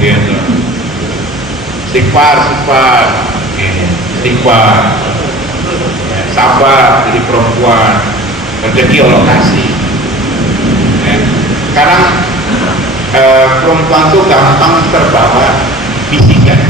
Gitu. Istighfar. Istighfar. Ya, sabar jadi perempuan. Rezeki Allah kasih. Ya. Sekarang perempuan tuh gampang terbawa bisikan.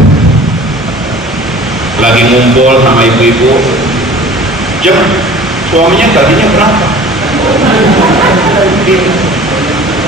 Lagi ngumpul sama ibu-ibu, jam suaminya gajinya berapa?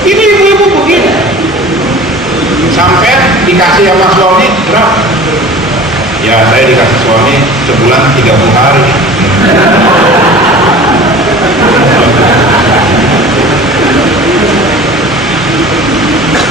Ini ibu-ibu begini, sampai dikasih sama suami berapa? Ya saya dikasih suami sebulan 30 hari.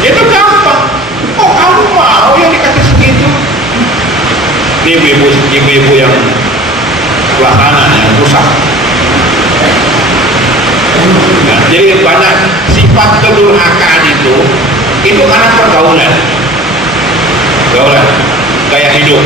Itu gampang. Oh kamu mau yang dikasih segitu? Ini ibu-ibu yang sebelah kanan yang rusak. Nah, jadi banyak sifat kedurhakaan itu karena pergaulan, gaya hidup.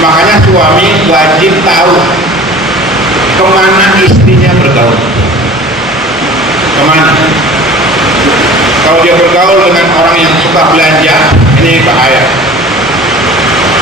Makanya suami wajib tahu kemana istrinya bergaul. Kemana? Kalau dia bergaul dengan orang yang suka belanja, ini bahaya.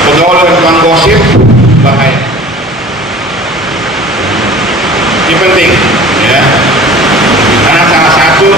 Bergaul dengan tukang gosip, bahaya. Ini penting, ya. Karena salah satu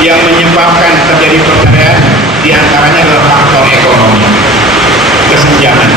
yang menyebabkan terjadi perceraian diantaranya adalah faktor ekonomi, kesenjangan.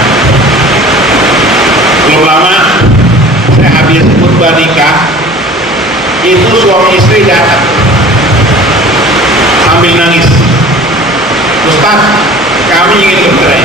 Belum lama saya habis khutbah nikah, itu suami istri datang sambil nangis, Ustaz, kami ingin bercerai.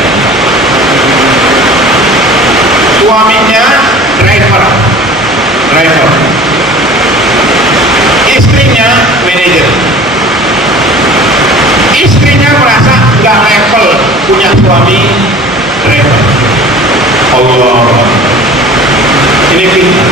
Suaminya driver, istrinya manajer. Istrinya merasa nggak level punya suami driver. Allah, ini fitnah.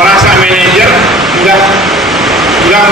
Merasa manajer nggak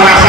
merasa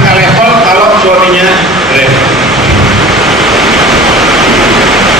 nggak level kalau suaminya driver.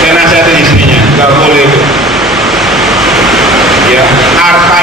Saya nasihatin istrinya, nggak boleh. Ya, harta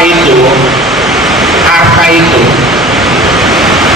itu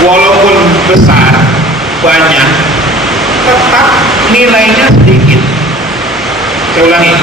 walaupun besar banyak, tetap nilainya sedikit. Saya ulangi,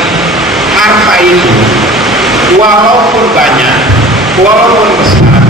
harta itu walaupun banyak, walaupun besar,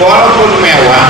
walaupun mewah,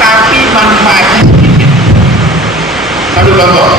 tapi manfaatnya sedikit. Satu contoh,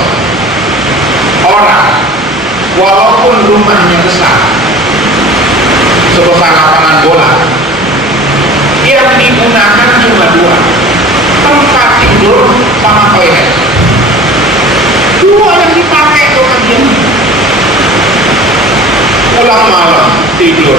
orang walaupun rumahnya besar sebesar lapangan bola, yang digunakan cuma 2, tempat tidur sama toilet. 2 yang dipakai tuh kerjanya. Pulang malam tidur,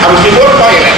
habis tidur toilet.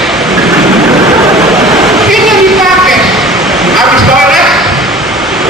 Ini yang dipakai. Habis toilet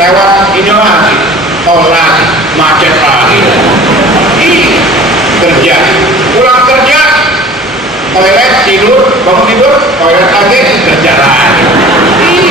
lewat ini lagi, tol lagi, macet lagi. Ini kerja, pulang kerja, toilet, tidur, bangun tidur, toilet lagi, kerja lagi. Ini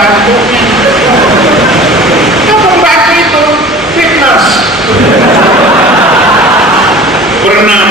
pembantunya. Nah, pembantu itu fitness, berenang.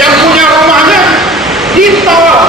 Yang punya rumahnya di tol.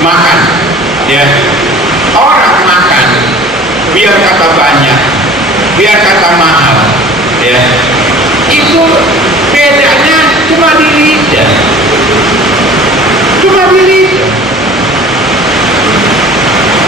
Makan, ya. Orang makan, biar kata banyak, biar kata mahal, ya. Itu bedanya cuma di lidah,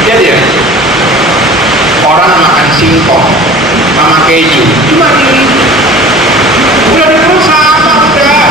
Jadi ya, orang makan singkong sama keju cuma di lidah. Udah di perut sama udah.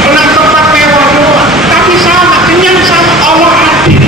Pernah tempat mewah doang, tapi sama, kenyang sama. Allah adil.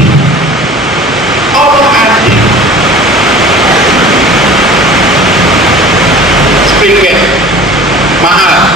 Spring bed mahal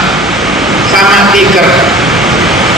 sama tiker,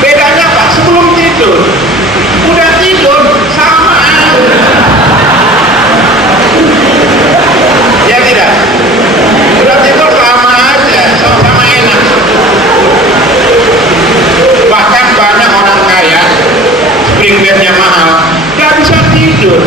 bedanya apa? Sebelum tidur, udah tidur sama. Ya tidak? Udah tidur sama aja, sama-sama enak. Bahkan banyak orang kaya spring bednya mahal, gak bisa tidur,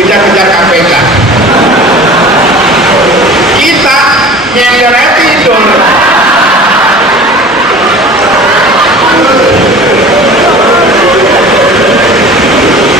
kejar-kejar KPK. Kita nyendernya tidur.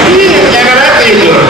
Iya, nyendernya tidur.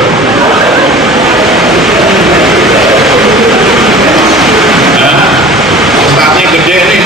Ustadznya gede nih,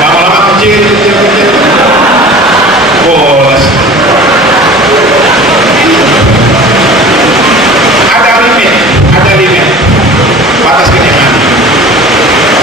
lama-lama kecil. Bos. Ada limit batas kenyamanan.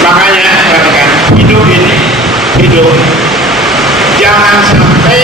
Makanya perhatikan, hidup jangan sampai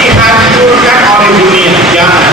dihancurkan oleh dunia. Jangan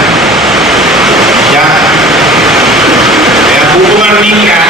ya, hubungan nikah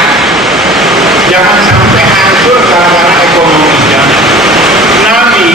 jangan sampai hancur gara-gara ekonomi. Jangan. Nabi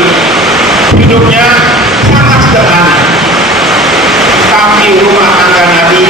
hidupnya sangat sederhana, tapi rumah tangga Nabi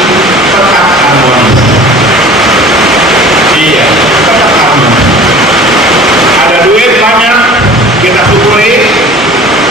tetap harmonis. Iya, tetap harmonis. Ada duit banyak, kita syukuri.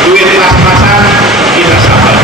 Duit pas-pasan, kita sabar.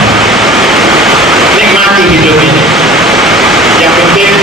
Nikmati hidup ini. Yang penting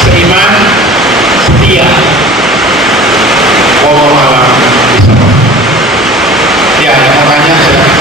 seiman, setia. Wallahu a'lam bishawab. Ya, yang mau tanya silakan.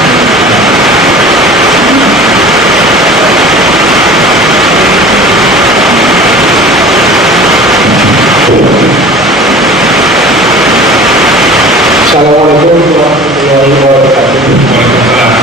Assalamualaikum warahmatullahi wabarakatuh. Waalaikumsalam.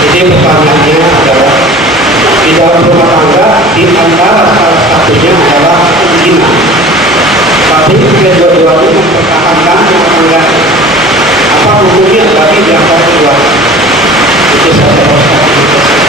Jadi pertanyaannya adalah, di dalam rumah tangga di antara salah satunya adalah zina, tapi kedua-duanya mempertahankan rumah tangga. Apa hukumnya bagi di antara kedua? Itu saja.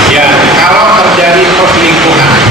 Ya, kalau terjadi perselingkuhan,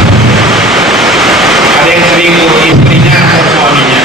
ada yang selingkuh istrinya atau suaminya,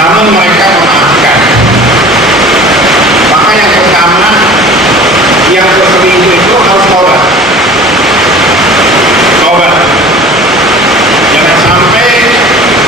namun mereka memaafkan, maka yang pertama, yang berselingkuh itu harus tobat. Jangan sampai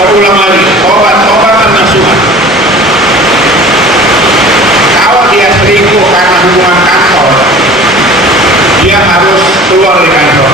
berulang lagi. Tobat dan nasuhan. Kalau dia selingkuh karena hubungan kantor, dia harus keluar dari kantor.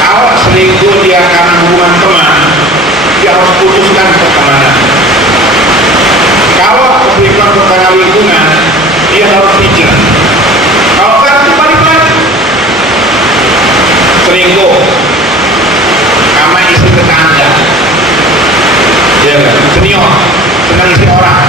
Kalau selingkuh dia karena hubungan teman, dia harus putuskan pertemanan. Kalau selingkuh karena lingkungan, dia harus hijrah. Kalau kan balik lagi. Selingkuh sama istri tetangga, ya kan? Senior, senang istri orang.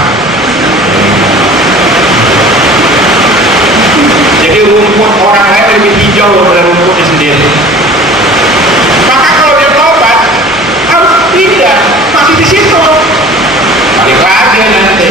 Jadi rumput orang lain lebih hijau daripada rumputnya sendiri. Maka kalau dia tobat, harus tidak masih di situ. Balik lagi nanti.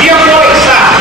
Dia boleh sah,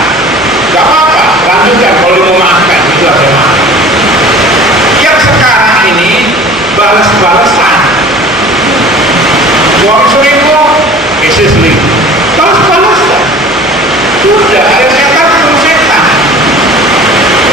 gak apa-apa, lanjutkan kalau dia mau maafkan, itulah saya maaf. Yang sekarang ini balas-balasan. Suami selingkuh, istri selingkuh, balas-balasan. Sudah, ada setan ketemu setan,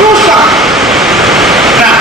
rusak. Nah,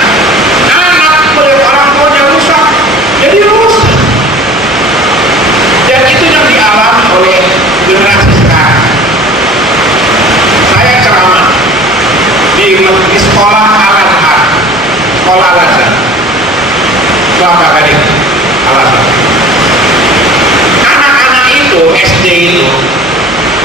itu SD itu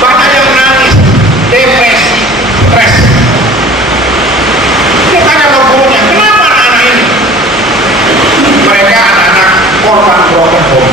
banyak yang nangis, depresi, stres. Dia tanya sama gurunya, kenapa anak-anak ini? Mereka anak-anak korban broken home.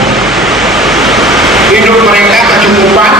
Hidup mereka kecukupan,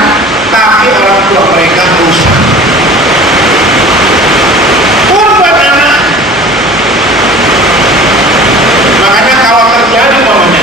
tapi orang tua mereka rusak. Korban anak. Makanya kalau terjadi momennya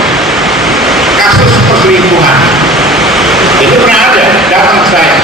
kasus perselingkuhan, itu pernah ada datang ke saya,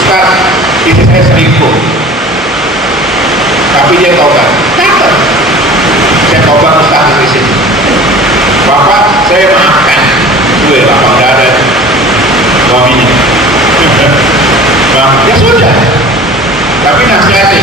Ustaz, istri saya selingkuh, tapi dia tobat. Datang, saya tobat Ustaz di sini. Bapak, saya maafkan. Gue bapak udah ada suaminya. Ya sudah, tapi nasihati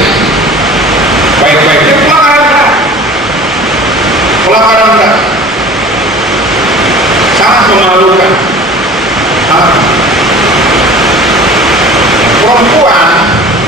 baik-baik. Dia pelanggaran berat, pelanggaran berat, sangat memalukan. Perempuan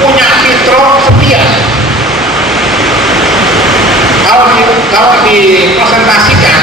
punya fitrah setia. Kalau dipresentasikan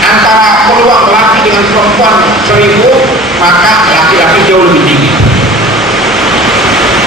antara peluang laki dengan perempuan 1000, maka laki-laki jauh lebih tinggi.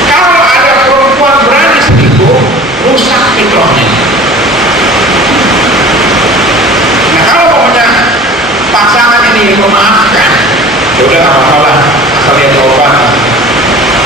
Kalau ada perempuan berani selingkuh, rusak fitrahnya. Nah, kalau pokoknya pasangan ini memaafkan, ya udah nggak apa-apa lah, asal dia taubat,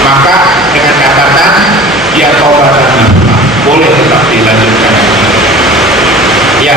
maka dengan catatan dia taubat dan boleh tetap dilanjutkan. Ya,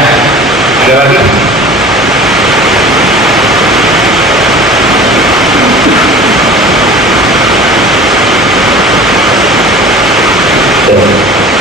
ada lagi?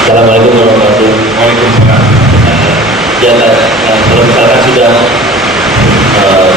Assalamualaikum warahmatullahi wabarakatuh. Waalaikumsalam. Ya, kalau misalkan sudah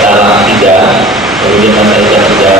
talak 3, kemudian Mas Aisyah sudah,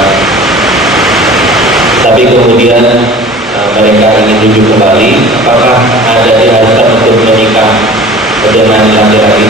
tapi kemudian mereka ingin rujuk kembali, apakah ada diharuskan untuk menikah dengan laki-laki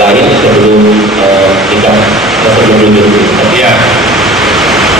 lain sebelum nikah, sebelum rujuk? Ya,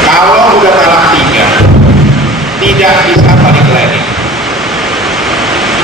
kalau udah talak 3, tidak bisa balik lagi,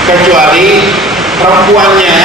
kecuali perempuannya,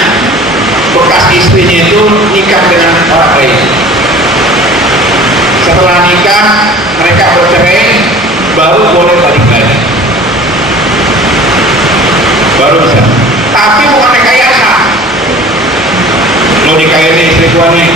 bekas istrinya itu nikah dengan orang lain. Setelah nikah mereka bercerai, baru boleh balik lagi, baru bisa. Tapi bukan rekayasa. Lo nikahin istri gua nih,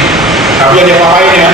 tapi ada apa-apain ya.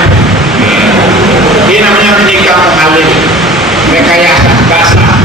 Ini namanya nikah menghalil, rekayasa, gak sah.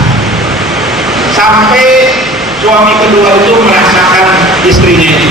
Sampai suami kedua itu merasakan istrinya itu,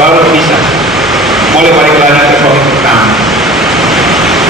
baru bisa boleh balik lagi ke suami pertama.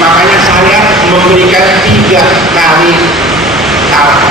Makanya saya memberikan 3 kali talak.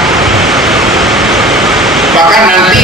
Bahkan nanti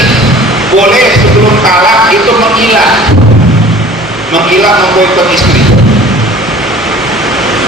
boleh sebelum talak itu mengilah memboikot istri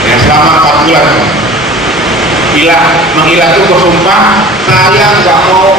ya, selama 4 bulan. Mengilah itu bersumpah, saya nggak mau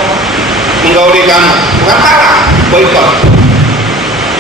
menggauli kamu, bukan talak, boikot.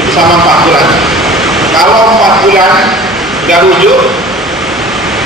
Itu sama 4 bulan. Kalau 4 bulan nggak rujuk,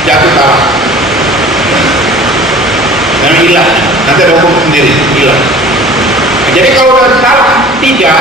jatuh talak. Dan hilang, nanti ada hukum sendiri, hilang. Jadi kalau udah talak 3,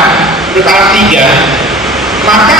maka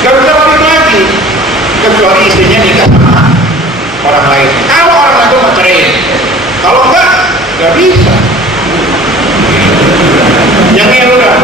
nggak bisa balik lagi, kecuali istrinya nikah sama orang lain. Kalau orang lain itu mau cerai, kalau nggak bisa. Yang ini udah.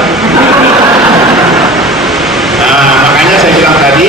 Nah, makanya saya bilang tadi,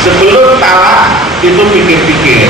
sebelum talak itu pikir-pikir.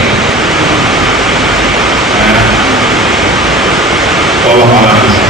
Allah malam bisa.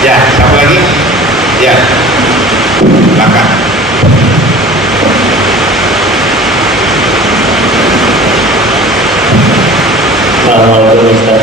Ya, siapa lagi? Ya, silakan. Assalamualaikum Ustaz.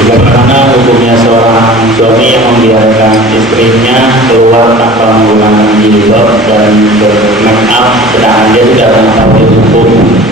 Bagaimana hukumnya seorang suami yang membiarkan istrinya keluar tanpa menggunakan jilbab dan bermake up, sedangkan dia sudah mengetahui hukum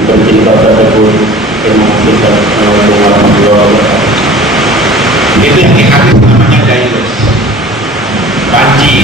berjilbab tersebut? Terima kasih. Assalamualaikum warahmatullahi wabarakatuh. Itu yang di hadis namanya dailus, banci.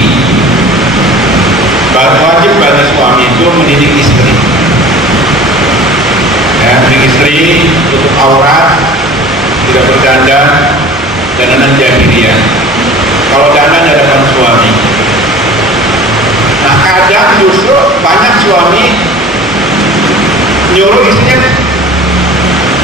nyuruh istrinya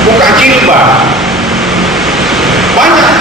buka jilbab. Banyak.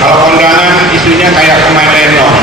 Kalau kondangan istrinya kayak pemain lenong,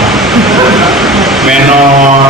menor.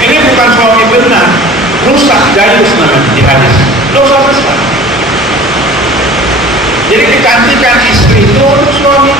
Ini bukan suami benar, rusak dayus namanya di hadis, dosa besar. Jadi kecantikan istri itu untuk suami.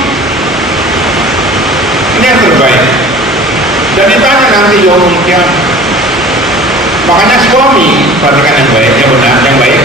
Ini yang terbaik. Dan ditanya nanti yaumul qiyamah. Makanya suami, perhatikan yang baik, yang benar, yang baik,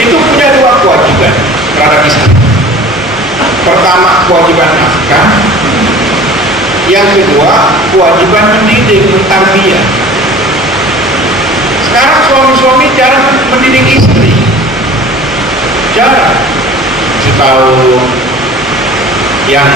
itu punya dua kewajiban terhadap istri. Pertama, kewajiban nafkah. Yang kedua, kewajiban mendidik, mentarbiyah. Sekarang suami-suami jarang mendidik istri, jarang. Kasih tahu yang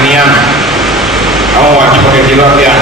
kamu wajib pakai jilbab ya,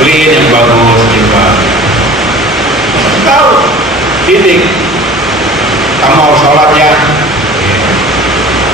beliin yang bagus jilbab. Kasih tahu, didik. Kamu harus sholat ya,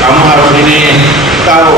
kamu harus ini, tahu.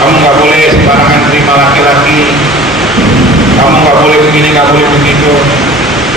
Kamu nggak boleh sembarangan terima laki-laki, kamu nggak boleh begini, nggak boleh begitu.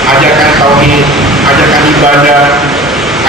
Ajarkan tauhid, ajarkan ibadah,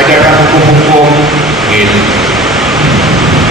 ajarkan hukum-hukum, gitu.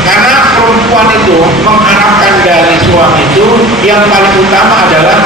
Karena perempuan itu mengharapkan dari suami itu yang paling utama adalah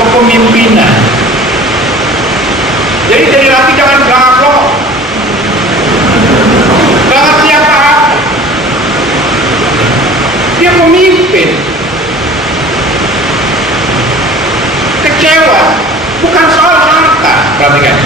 kepemimpinan. Jadi dari laki jangan belakang, belakang siapa? Dia pemimpin. Kecewa bukan soal harta, perhatikan.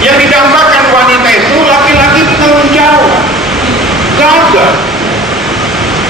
Yang didambakan wanita itu laki-laki bertanggung jawab, gagal.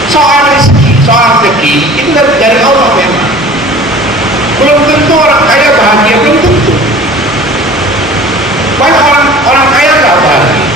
Soal rezeki itu dari Allah memang. Belum tentu orang kaya bahagia, belum tentu. Banyak orang kaya nggak bahagia,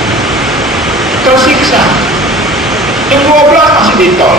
tersiksa. Yang 12 masih ditol,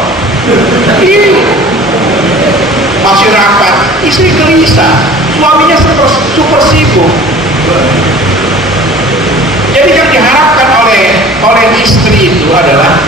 masih rapat, istri gelisah, suaminya super sibuk. Jadi yang diharapkan oleh istri itu adalah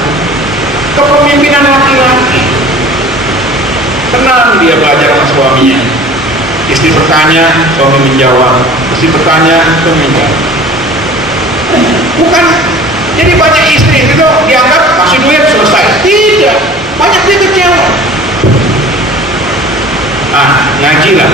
kepemimpinan laki-laki. Tenang dia belajar sama suaminya. Istri bertanya, suami menjawab. Istri bertanya, suami menjawab. Bukan. Jadi banyak istri itu dianggap kasih duit selesai. Tidak, banyak dia kecewa. Ngaji lah.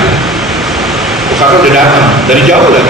Ustaz udah datang dari jauh lagi.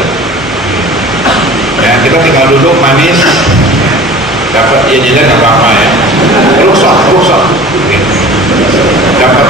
Ya, kita tinggal duduk manis, dapat ya jajan nggak apa-apa ya. Rusak. Dapat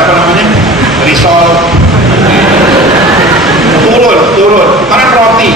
apa namanya? Risol. Turun. Karena roti.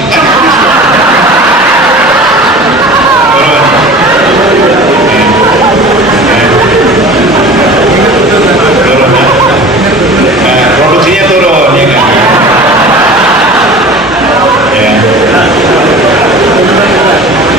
Produksinya turun ya kan? Ya.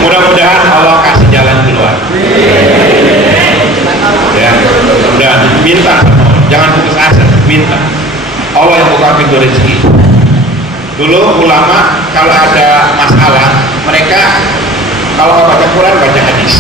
Mudah-mudahan Allah kasih jalan keluar. Ya, udah minta, jangan putus asa, minta. Allah yang buka pintu rezeki. Dulu ulama kalau ada masalah, mereka kalau nggak baca Quran baca hadis.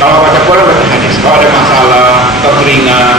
Kalau baca Quran baca hadis. Kalau ada masalah, kekeringan,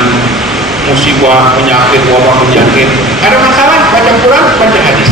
musibah, penyakit, wabah penyakit, ada masalah baca Quran, baca hadis.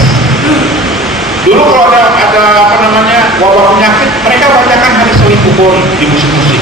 Dulu kalau ada apa namanya wabah penyakit, mereka bacakan hadis Sahih Bukhari di musik-musik.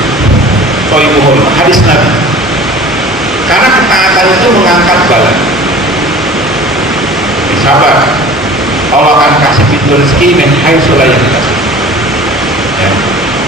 Sahih Bukhari, hadis Nabi. Karena ketaatan itu mengangkat bala. Sabar, Allah akan kasih pintu rezeki min haitsu la yahtasib. Ya.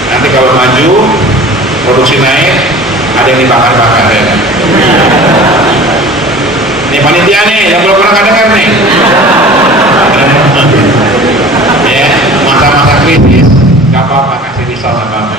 Nanti kalau maju, produksi naik, ada yang dibakar-bakar ya kan? Ini panitia nih, yang belum pernah dengar nih. Ya, masa-masa kritis, nggak apa-apa kasih risau sama apa.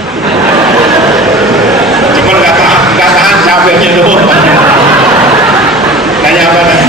Cuma nggak tahan capeknya doang. Tanya apa kan?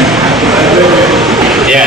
Ya.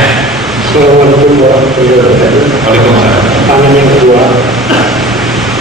Assalamualaikum warahmatullahi wabarakatuh. Waalaikumsalam. Pertanyaan yang kedua,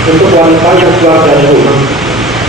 untuk wanita yang keluar dari rumah,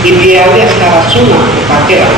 idealnya secara sunnah berpakaian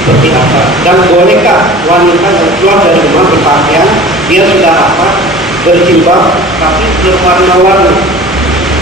seperti apa? Dan bolehkah wanita yang keluar dari rumah berpakaian, dia sudah apa? Berjilbab tapi berwarna-warni,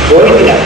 boleh tidak?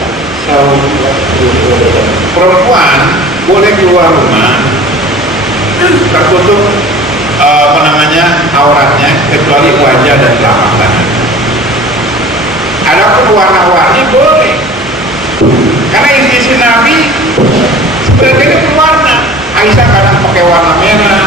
Perempuan boleh keluar rumah tertutup auratnya kecuali wajah dan telapak tangan. Adapun warna-warni boleh, karena istri Nabi sebenarnya berwarna. Aisyah kadang pakai warna merah,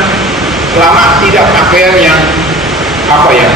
lama tidak pakaian yang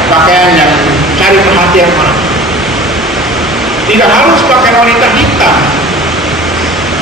pakaian yang cari perhatian orang. Tidak harus pakai wanita hitam.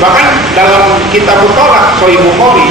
Bahkan dalam kitab Tolak Sahih Bukhari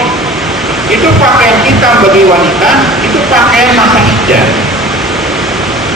itu pakaian hitam bagi wanita itu pakaian masa iddah,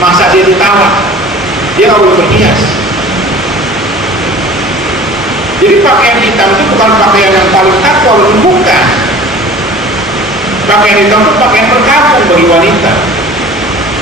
masa dia ditawar, dia nggak boleh berhias. Jadi pakaian hitam itu bukan pakaian yang paling takwa, bukan. Pakaian hitam itu pakaian berkabung bagi wanita.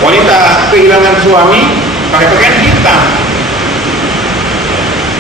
Wanita kehilangan suami pakai pakaian hitam.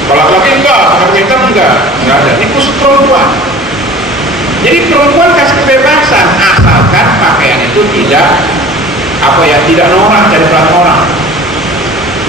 Kalau laki enggak, pakai hitam enggak ada. Ini khusus perempuan. Jadi perempuan kasih kebebasan asalkan pakaian itu tidak tidak norak dari perhatian orang.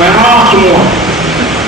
Memang semua.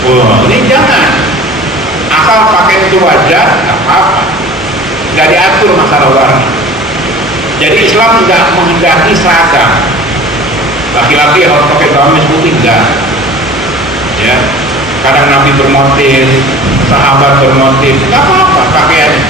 Wah, ini jangan. Asal pakaian itu wajar, nggak apa-apa. Nggak diatur masalah warna. Jadi Islam nggak menghendaki seragam. Laki-laki harus pakai gamis putih, enggak. Ya, kadang Nabi bermotif, sahabat bermotif, nggak apa-apa pakaiannya.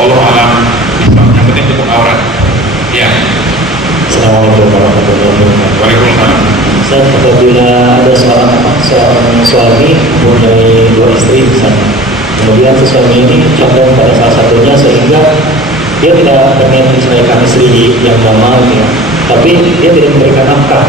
Wallahu a'lam. Yang penting cukup aurat. Ya. Assalamualaikum warahmatullahi wabarakatuh. Waalaikumsalam. Ustaz, apabila ada seorang suami mempunyai 2 istri misalnya, kemudian si suami ini condong pada salah satunya sehingga dia tidak berniat menceraikan istri yang normal ya, tapi dia tidak memberikan nafkah,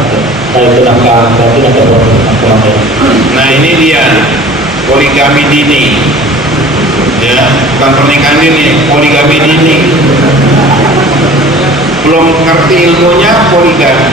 baik itu nafkah batin atau nafkah materi. Nah ini dia poligami dini. Ya, bukan pernikahan dini, poligami dini. Belum ngerti ilmunya poligami.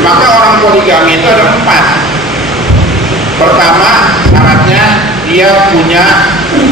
Maka orang poligami itu ada 4. Pertama, syaratnya dia punya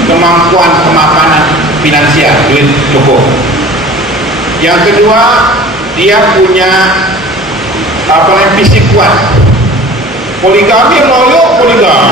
kemampuan kemapanan finansial, duit cukup. Yang kedua, dia punya fisik kuat. Poligami loyo poligami.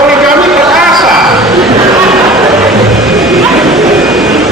Poligami perkasa.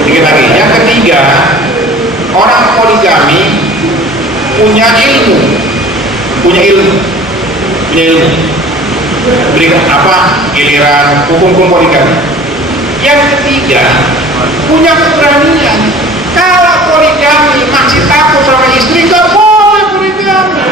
Dikit lagi. Yang ketiga, orang poligami punya ilmu. Berikan giliran hukum poligami. Yang ketiga, punya keberanian. Kalau poligami masih takut sama istri, nggak boleh poligami.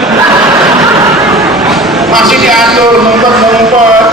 Masih diatur, ngumpet,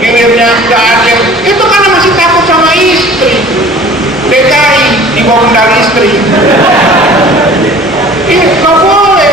gilirnya nggak adil. Itu karena masih takut sama istri. DKI di bawah kendali istri. Ini nggak boleh.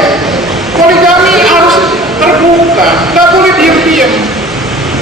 Poligami harus terbuka, nggak boleh diam-diam.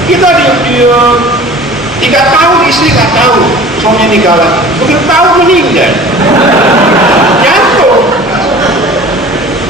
Kita diam-diam. 3 tahun istri nggak tahu suaminya nikah lagi. Begitu tahu meninggal. Jatuh.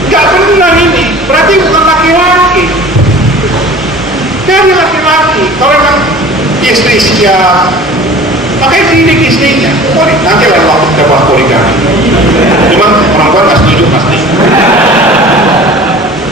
Nggak benar ini. Berarti bukan laki-laki. Dari laki-laki. Kalau memang istri siap, makanya didik istrinya. Nanti lain waktu kita bahas poligami. Cuman perempuan nggak setuju pasti.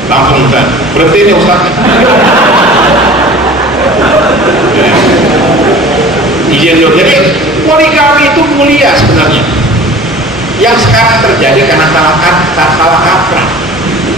Langsung Ustaz. Berhenti nih Ustaz. Izin dulu. Jadi poligami itu mulia sebenarnya. Yang sekarang terjadi karena salah kaprah.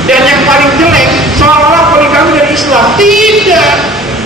Dan yang paling jelek seolah-olah poligami dari Islam. Tidak.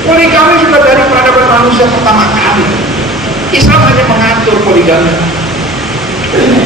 Poligami sudah dari peradaban manusia pertama kali. Islam hanya mengatur poligami.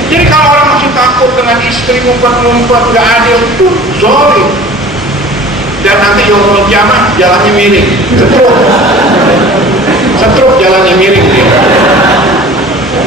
Jadi kalau orang masih takut dengan istri ngumpet-ngumpet nggak adil, itu zalim. Dan nanti yaumul kiamah jalannya miring, setruk jalannya miring dia.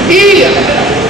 Iya,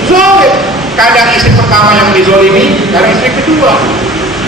zalim. Kadang istri pertama yang dizolimi, kadang istri kedua.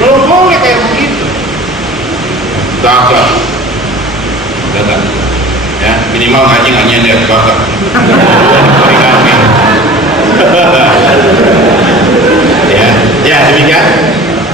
Belum boleh kayak begitu. Gagal. Ya, minimal ngaji dia gagal. Ya demikian.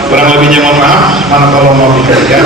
Kurang lebihnya mohon maaf. Subhanallah mau berikan.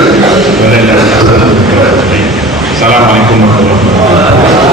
Assalamualaikum warahmatullahi wabarakatuh.